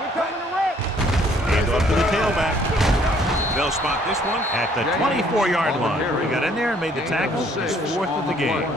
We're cutting the red. Hand off to the tailback. They'll spot this one at the 24-yard line. He got in there and made the tackle. His 4th of the game.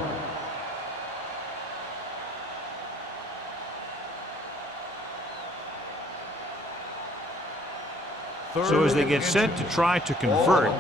So as they get set to try to convert,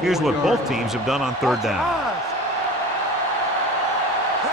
here's what both teams have done on 3rd down.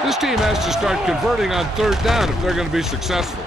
This team has to start converting on 3rd down if they're going to be successful.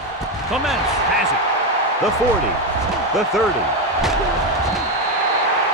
Clements has it. The 40, the 30.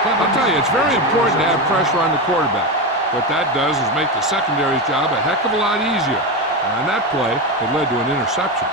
I'll tell you, it's very important to have pressure on the quarterback. What that does is make the secondary's job a heck of a lot easier. And on that play, it led to an interception.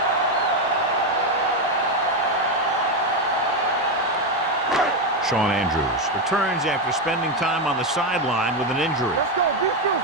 Sean Andrews returns after spending time on the sideline with an injury. Let's go. Defense.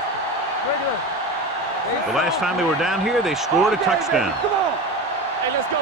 Regular. The last time they were down here, they scored a touchdown. Come on. Hey, let's go.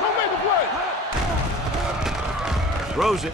Don't make a play. Throws it.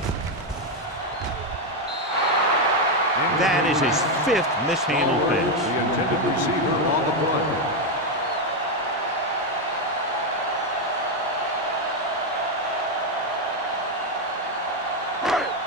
That is his 5th mishandled pass. The intended receiver on the play.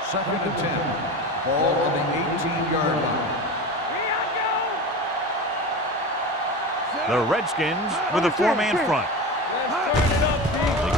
Second and 10. Ball on the 18-yard line. The Redskins with a 4-man front. Let's turn it up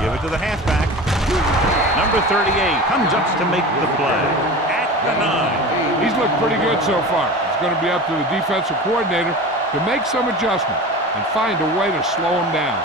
Give it to the halfback. Number 38 comes up to make the play at the 9. He's looked pretty good so far. It's going to be up to the defensive coordinator to make some adjustments and find a way to slow him down.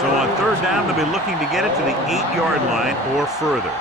So on third down, they'll be looking to get it to the 8-yard line or further.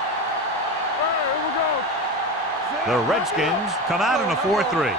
The Redskins come out in a 4-3.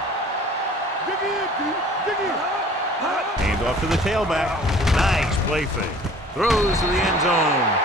Hands off to the tailback. Nice play fake. Throws to the end zone.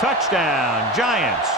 Touchdown, Giants.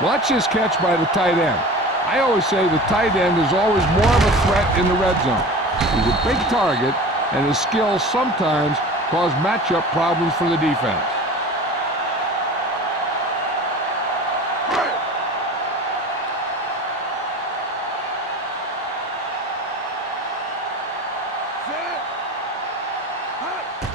Watch this catch by the tight end. I always say the tight end is always more of a threat in the red zone. He's a big target, and his skills sometimes cause matchup problems for the defense.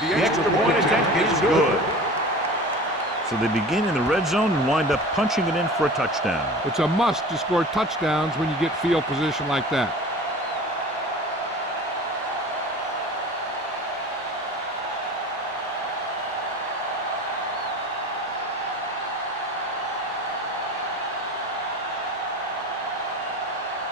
The extra point attempt is good. So they begin in the red zone and wind up punching it in for a touchdown. It's a must to score touchdowns when you get field position like that.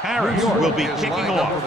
Harris will be kicking off.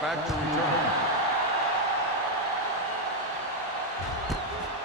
Back to return.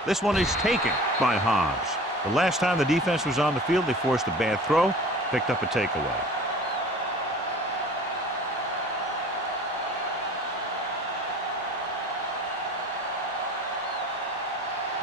This one is taken by Hobbs. The last time the defense was on the field, they forced a bad throw, picked up a takeaway.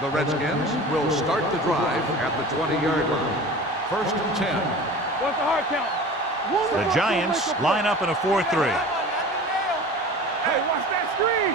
The Redskins will start the drive at the 20-yard line. First and 10. What's the hard count? The Giants line up in a 4-3. Hey, watch that screen.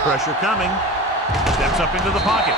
Pressure coming. Steps up into the pocket.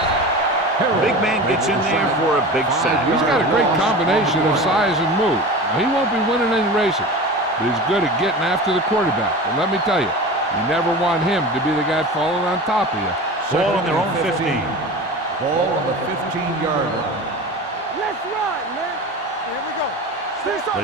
Big man gets in there for a big sack. He's got a great combination of size and move. Now, he won't be winning any races, but he's good at getting after the quarterback. And let me tell you, you never want him to be the guy falling on top of you. Ball on their own 15. Ball on the 15-yard line. Let's run, man. Here we go.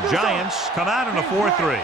The Giants come out in a 4-3.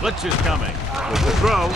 Blitz is coming with the throw.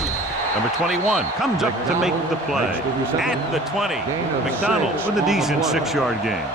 Number 21 comes up to make the play at the 20. McDonald's with a decent 6-yard gain.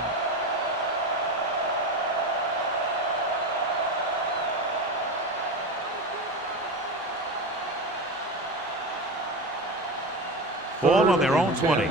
Ball on their own 20.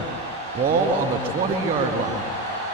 Ball on the 20-yard line.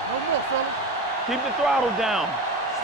No more, fellas. Keep the throttle down.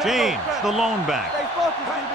James, the lone back. Stay focused, DB.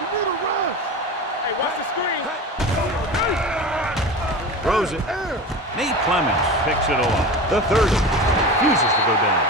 You need to run. Hey, watch the screen. Throws it. Nate Clemens picks it off. The 30 refuses to go down.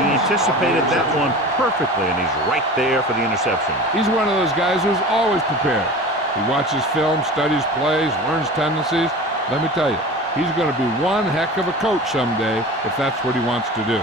He anticipated that one perfectly, and he's right there for the interception. He's one of those guys who's always prepared. He watches film, studies plays, learns tendencies. Let me tell you, he's going to be one heck of a coach someday if that's what he wants to do.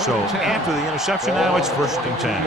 So after the interception now, it's first and 10.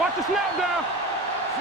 Watch the snap down.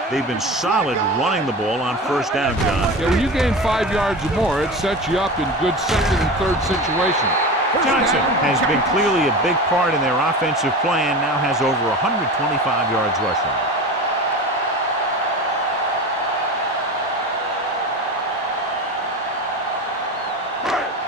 They've been solid running the ball on first down, John. Yeah, when you gain 5 yards or more, it sets you up in good second and third situations. Johnson has been clearly a big part in their offensive plan, now has over 125 yards rushing.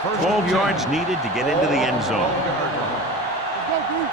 First 12 yards needed to get into the end zone. Let's go, dude.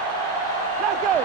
Let's go.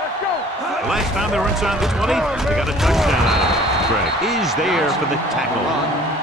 Let's go. The last time they were inside the 20, they got a touchdown out of it. Craig is there for the tackle.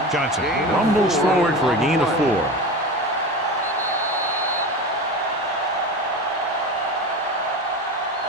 Johnson rumbles forward for a gain of 4.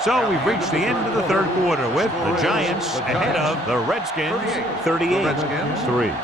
So we've reached the end of the third quarter with the Giants ahead of the Redskins 38-3.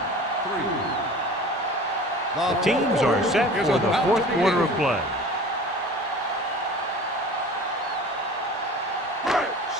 The teams are set for the fourth quarter of play.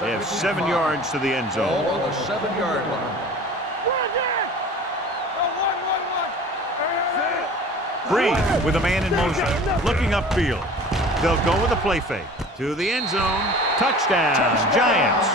They have 7 yards to the end Ball zone. on the 7-yard line. Breed with a man in motion, looking upfield. They'll go with a play fake to the end zone. Touchdown, Giants.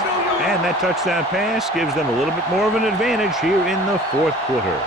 And that touchdown pass gives them a little bit more of an advantage here in the fourth quarter.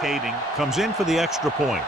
Kading comes in for the extra point.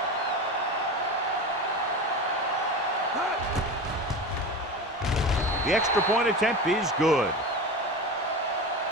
The extra point attempt is good.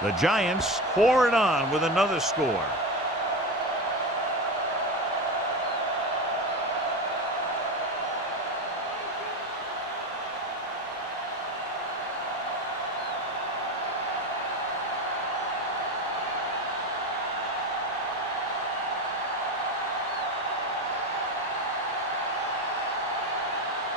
The Giants pour it on with another score.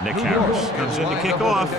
Nick Harris comes in to kick off.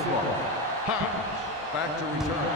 Back to return.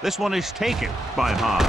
This one is taken by Hobbs.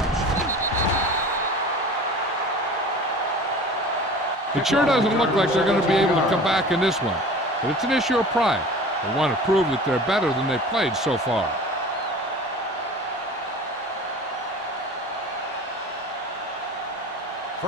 It sure doesn't look like they're going to be able to come back in this one, but it's an issue of pride. They want to prove that they're better than they've played so far.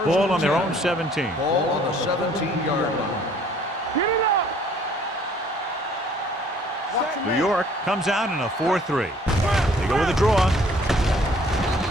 Ball on their own 17. Ball on the 17-yard line. Get it up. New York comes out in a 4-3. They go with a draw.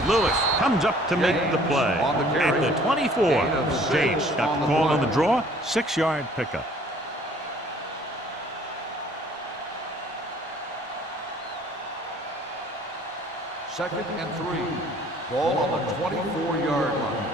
Lewis comes up to make the play at the 24. James got the call on the draw. 6-yard pickup. Second and 3. Ball on the 24-yard line.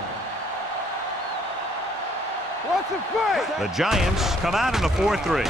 What's the play? The Giants come out in a 4-3.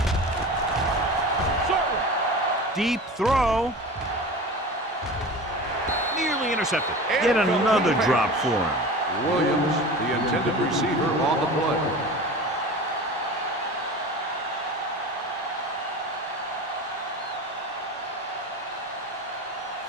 Deep throw. Nearly intercepted. Yet another drop for him. Williams, the intended receiver, on the play.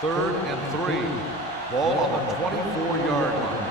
Third and 3. Ball on the 24-yard line.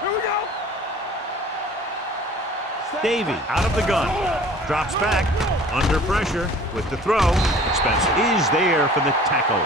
Here we go. Davey out of the gun. Drops back. Under pressure with the throw. Spencer is there for the tackle.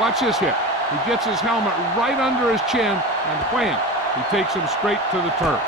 Watch this here. He gets his helmet right under his chin, and wham, he takes him straight to the turf.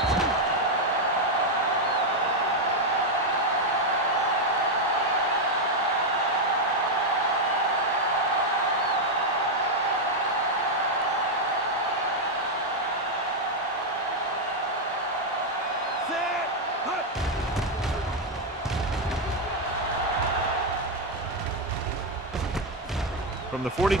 From the 42.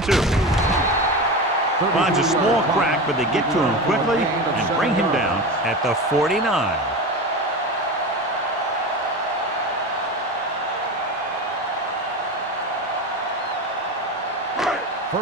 Finds a small crack, but they get to him quickly and bring him down at the 49.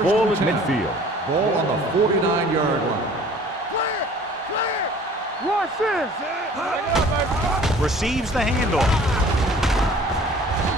Ball at midfield. Ball on the 49-yard line. Clear. Clear. Watch this. Bring it up, baby. Receives the handoff.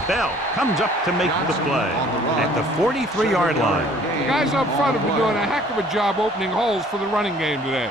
Bell comes up to make the play at the 43-yard line. The guys up front have been doing a heck of a job opening holes for the running game today.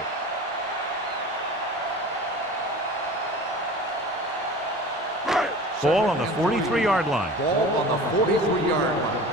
Ball on the 43-yard line. Ball on the 43-yard line.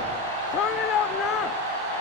Turn it up now.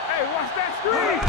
Hey, watch that screen.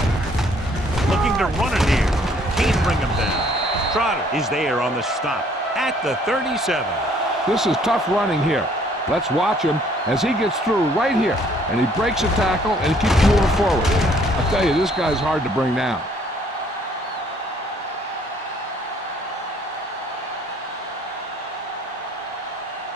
Looking to run it here. Can't bring him down. Trotter is there on the stop at the 37. This is tough running here. Let's watch him as he gets through right here, and he breaks a tackle and keeps moving forward. I tell you, this guy's hard to bring down.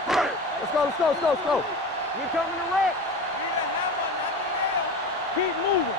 Let's go, let's go, let's go, let's go. We coming to wreck. Keep moving.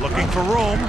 Looking for room.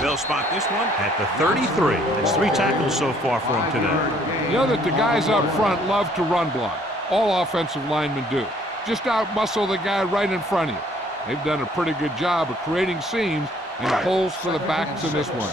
They'll spot this one at the 33. That's 3 tackles so far for him today. You know that the guys up front love to run block. All offensive linemen do. Just out-muscle the guy right in front of you. They've done a pretty good job of creating seams and holes for the backs in this one.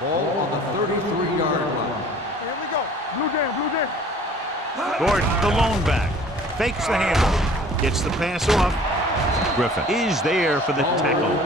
Ball on the 33-yard line. Here we go. Blue jam, blue jam. Gordon, the lone back. Fakes the handle. Gets the pass off. Griffin is there for the tackle.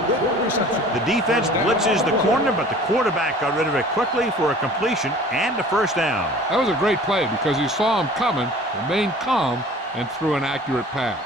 The defense blitzes the corner, but the quarterback got rid of it quickly for a completion and a first down. That was a great play because he saw him coming, remained calm, and threw an accurate pass.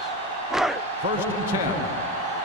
First and 10.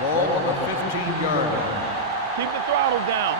Ball on the 15-yard line. Keep the throttle down.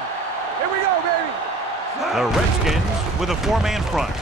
Here we go, baby. The Redskins with a four-man front.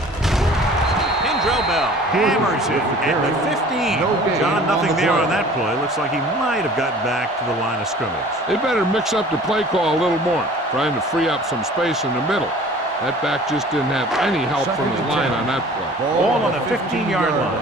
Pendrell Bell hammers it at the 15. John, nothing there on that play. Looks like he might have gotten back to the line of scrimmage. They better mix up the play call a little more, trying to free up some space in the middle. That back just didn't have any help from his line on that play. Ball on the 15-yard line.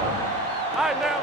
All right, now.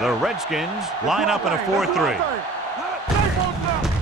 The Redskins line up in a 4-3.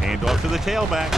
Hand off to the tailback.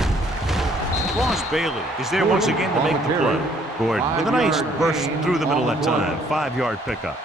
Ross Bailey is there once again to make the play. Gordon with a nice burst through the middle that time. 5-yard pickup.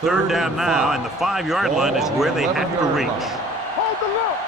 Third down now, and the 5-yard line is where they have to reach. Hold the look.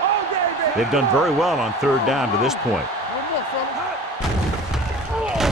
All day, baby. They've done very well on third down to this point. One more, fella.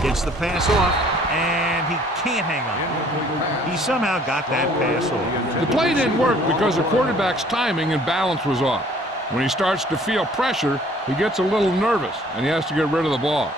Gets the pass off, and he can't hang on. He somehow got that pass off. The play didn't work because the quarterback's timing and balance was off. When he starts to feel pressure, he gets a little nervous, and he has to get rid of the ball.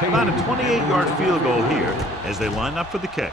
About a 28-yard field goal here as they line up for the kick.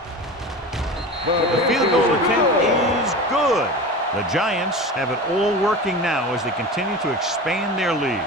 The field goal attempt is good. The Giants have it all working now as they continue to expand their lead.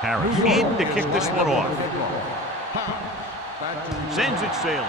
Harris in to kick this one off. Sends it sailing.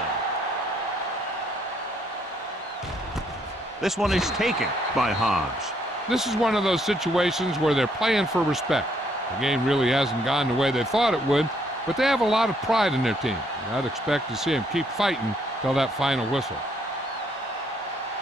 This one is taken by Hobbs. This is one of those situations where they're playing for respect. The game really hasn't gone the way they thought it would, but they have a lot of pride in their team. And I'd expect to see them keep fighting till that final whistle.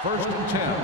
First and 10.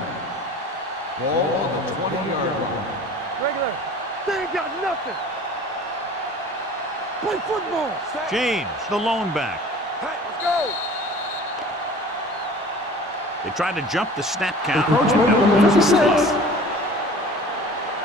Ball on the 20-yard line. Regular. They ain't got nothing. Play football. James, the lone back. Hey, let's go. They tried to jump the snap count.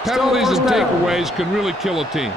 Penalties and takeaways can really kill a team.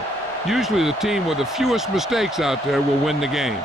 Usually the team with the fewest mistakes out there will win the game.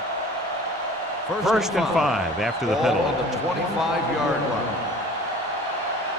First and 5 after the Ball penalty. on the 25-yard line.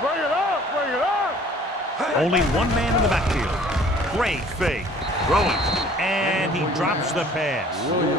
Bring it up, bring it up. Only one man in the backfield. Great fake. Throwing. And he drops the pass.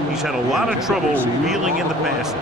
He's had a lot of trouble reeling in the passes.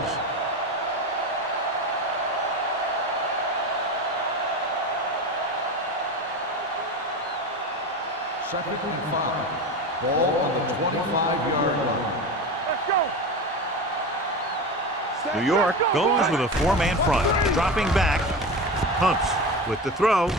Second and 5. Ball on the 25-yard line. Let's go. New York goes with a four-man front. Dropping back. Pumps with the throw.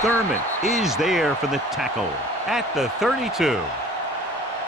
Thurman is there for the tackle at the 32.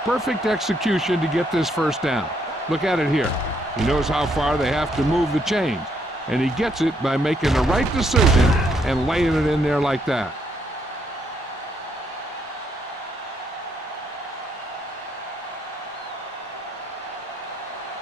Perfect execution to get this first down. Look at it here. He knows how far they have to move the chains, and he gets it by making the right decision and laying it in there like that.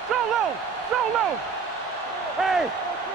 So low, so low. Hey,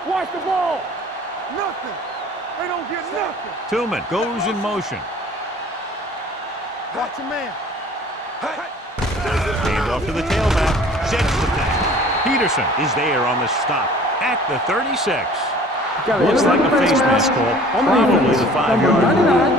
watch the ball. Nothing. They don't get nothing. Tillman goes in motion. Watch a man. Hand off to the tailback. Sends the pass. Peterson is there on the stop at the 36. Looks like a face mask call. Probably the 5-yard line.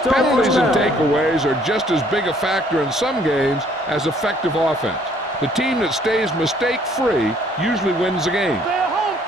Penalties and takeaways are just as big a factor in some games as effective offense. The team that stays mistake-free usually wins the game. Stay at home.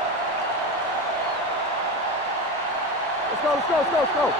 Let's go, let's go, let's go, let's go.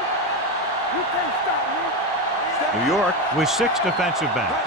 You can't stop me. New York with 6 defensive backs.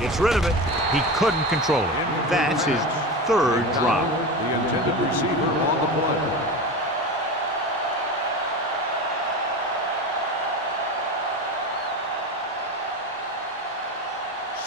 Gets rid of it. He couldn't control it. That's his 3rd drop. The intended receiver on the play.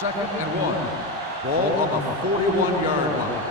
2nd and 1. Ball on the 41-yard line.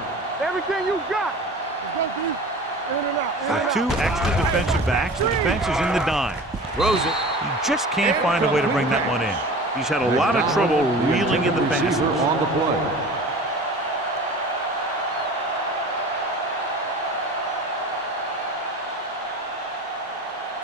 Everything you got. Let's go, D. In and out. With 2 extra defensive backs, the defense is in the dime. Throws it. He just can't find a way to bring that one in. He's had a lot of trouble reeling in the passes. On the play.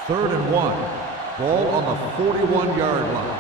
Third and 1. Ball on the 41-yard line.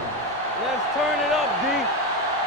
Let's turn it up, D.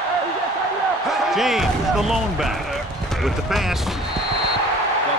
Hey, we got tighten up. James, the lone back, with the pass.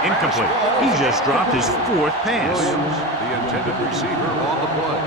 Incomplete. He just dropped his 4th pass. Williams, the intended receiver, on the play.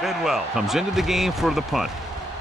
Bedwell comes into the game for the punt.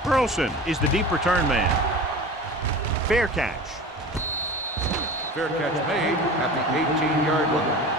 Burleson is the deep return man. Fair catch. Fair catch made at the 18-yard line.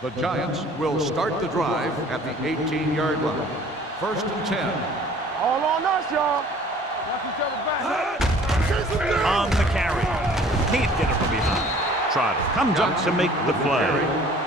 The Giants will start the drive at the 18-yard line. 1st and 10. All on us, y'all. Watch each other back. On the carry. Can't get it from behind. Trotter comes up to make the play.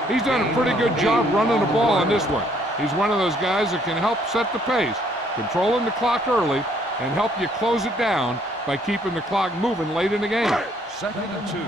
He's done a pretty good job running the ball on this one. He's one of those guys that can help set the pace, controlling the clock early, and help you close it down by keeping the clock moving late in the game. 2nd and 2.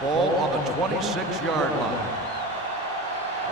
Ball on the 26-yard line.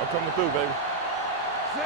I'm coming through, baby.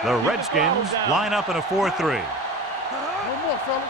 The Redskins line up in a 4-3. One more, fellas.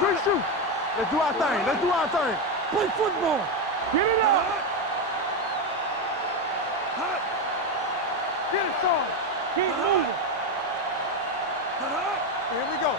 Good shoot. Let's do our thing. Let's do our thing. Play football. Get it up. Get it started. Keep moving. Here we go.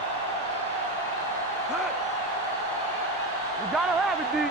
You gotta have it, D. You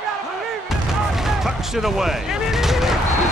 gotta believe it. Tucks it away.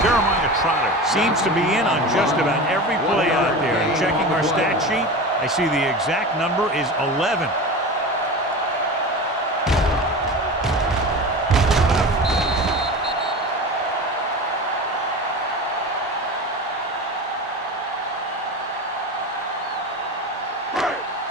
Jeremiah Trotter seems to be in on just about every play out there. And checking our stat sheet, I see the exact number is 11.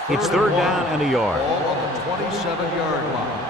It's 3rd down and a yard. Ball on the 27-yard line.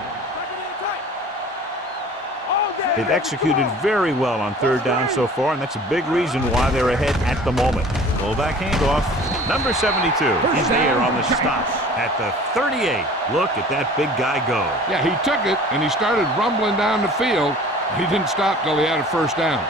They've executed very well on 3rd down so far, and that's a big reason why they're ahead at the moment. Fullback handoff. Number 72 is there on the stop at the 38. Look at that big guy go. Yeah, he took it, and he started rumbling down the field. He didn't stop till he had a 1st down.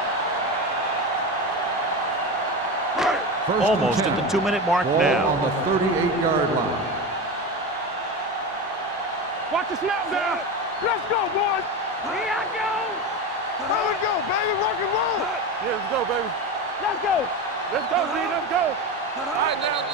Almost at the 2-minute mark Ball now. on the 38-yard line. Watch the snap down. Let's go, boys. Here I go. Here we go, baby. Rock and roll. Yeah, let's go, baby. Let's go. Let's go, D. Let's go. All right, now.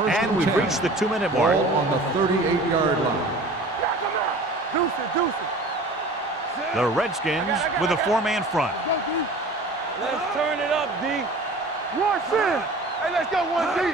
And we've reached the 2-minute mark. Ball on the 38-yard line. Deuce it, deuce it. The Redskins with a 4-man front. Let's turn it up, D. One sin. Hey, let's go, one D.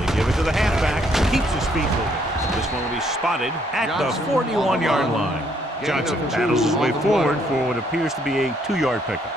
They give it to the halfback. Keeps his feet moving. This one will be spotted at the 41-yard line. Johnson battles his way forward for what appears to be a 2-yard pickup.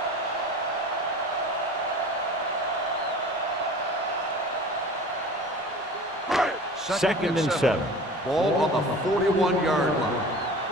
Second and 7. Ball on the 41-yard line.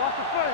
Watch the play.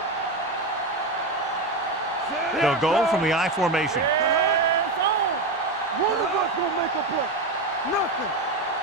They'll go from the I formation. Hands on. One of us gonna make a play. Nothing.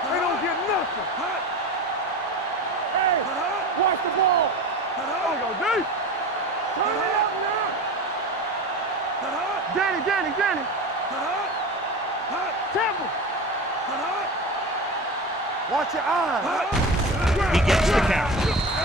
They don't get nothing. Hey, watch the ball. There we go, D. Turn it up now. Danny. Temple. Watch your eyes. He gets the count.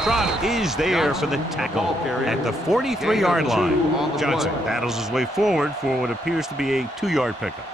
Trotter is there for the tackle at the 43-yard line. Johnson battles his way forward for what appears to be a 2-yard pickup.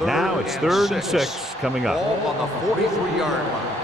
Now it's 3rd and 6 coming up. Ball on the 43-yard line.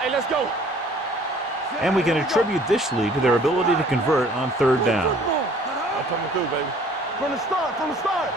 Hey, let's go. And we can attribute this lead to their ability to convert on third down. I'm coming through, baby. From the start, from the start.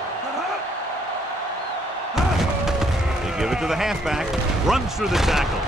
They give it to the halfback. Runs through the tackle.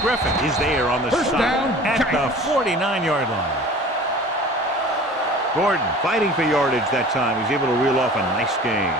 Griffin is there on the First side down, at Giants. the 49-yard line. Gordon fighting for yardage that time. He's able to reel off a nice gain.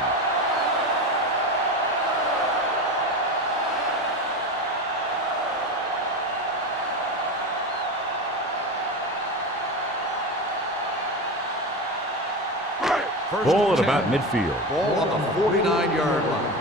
Ball at about midfield. Ball on the 49-yard line.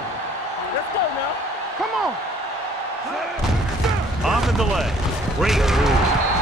Let's go now. Come on. On the delay. Great move.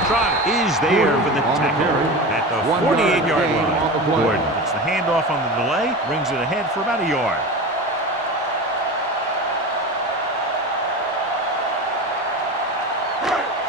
Trot is there for the tackle at the 48-yard line. Gordon gets the handoff on the delay, brings it ahead for about a yard.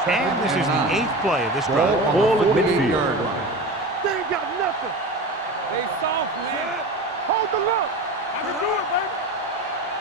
And this is the 8th play of this drive. Ball at midfield. They ain't got nothing. They soft, man. Hold the look. I can do it, baby.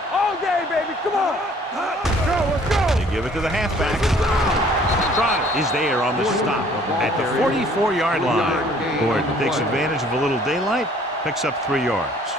All day, baby. Come on. Let's go, let's go. They give it to the halfback. Trotter is there on the stop at the 44-yard line. Gordon takes advantage of a little daylight, picks up 3 yards.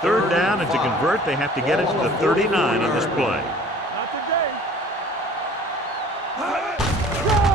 Third down, and to convert, they have to get it to the 39 on this play. Not today.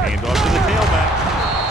Hand off to the tailback.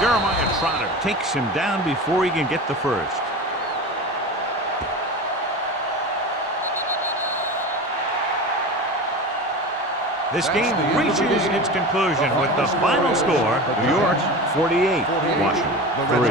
Jeremiah Trotter takes him down before he can get the first. This game reaches its conclusion with the final score, New York 48, Washington 3.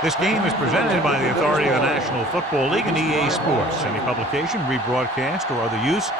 This game is presented by the authority of the National Football League and EA Sports. Any publication, rebroadcast, or other use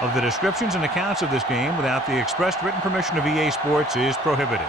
of the descriptions and accounts of this game without the expressed written permission of EA Sports is prohibited.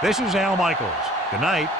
This is Al Michaels. Good night.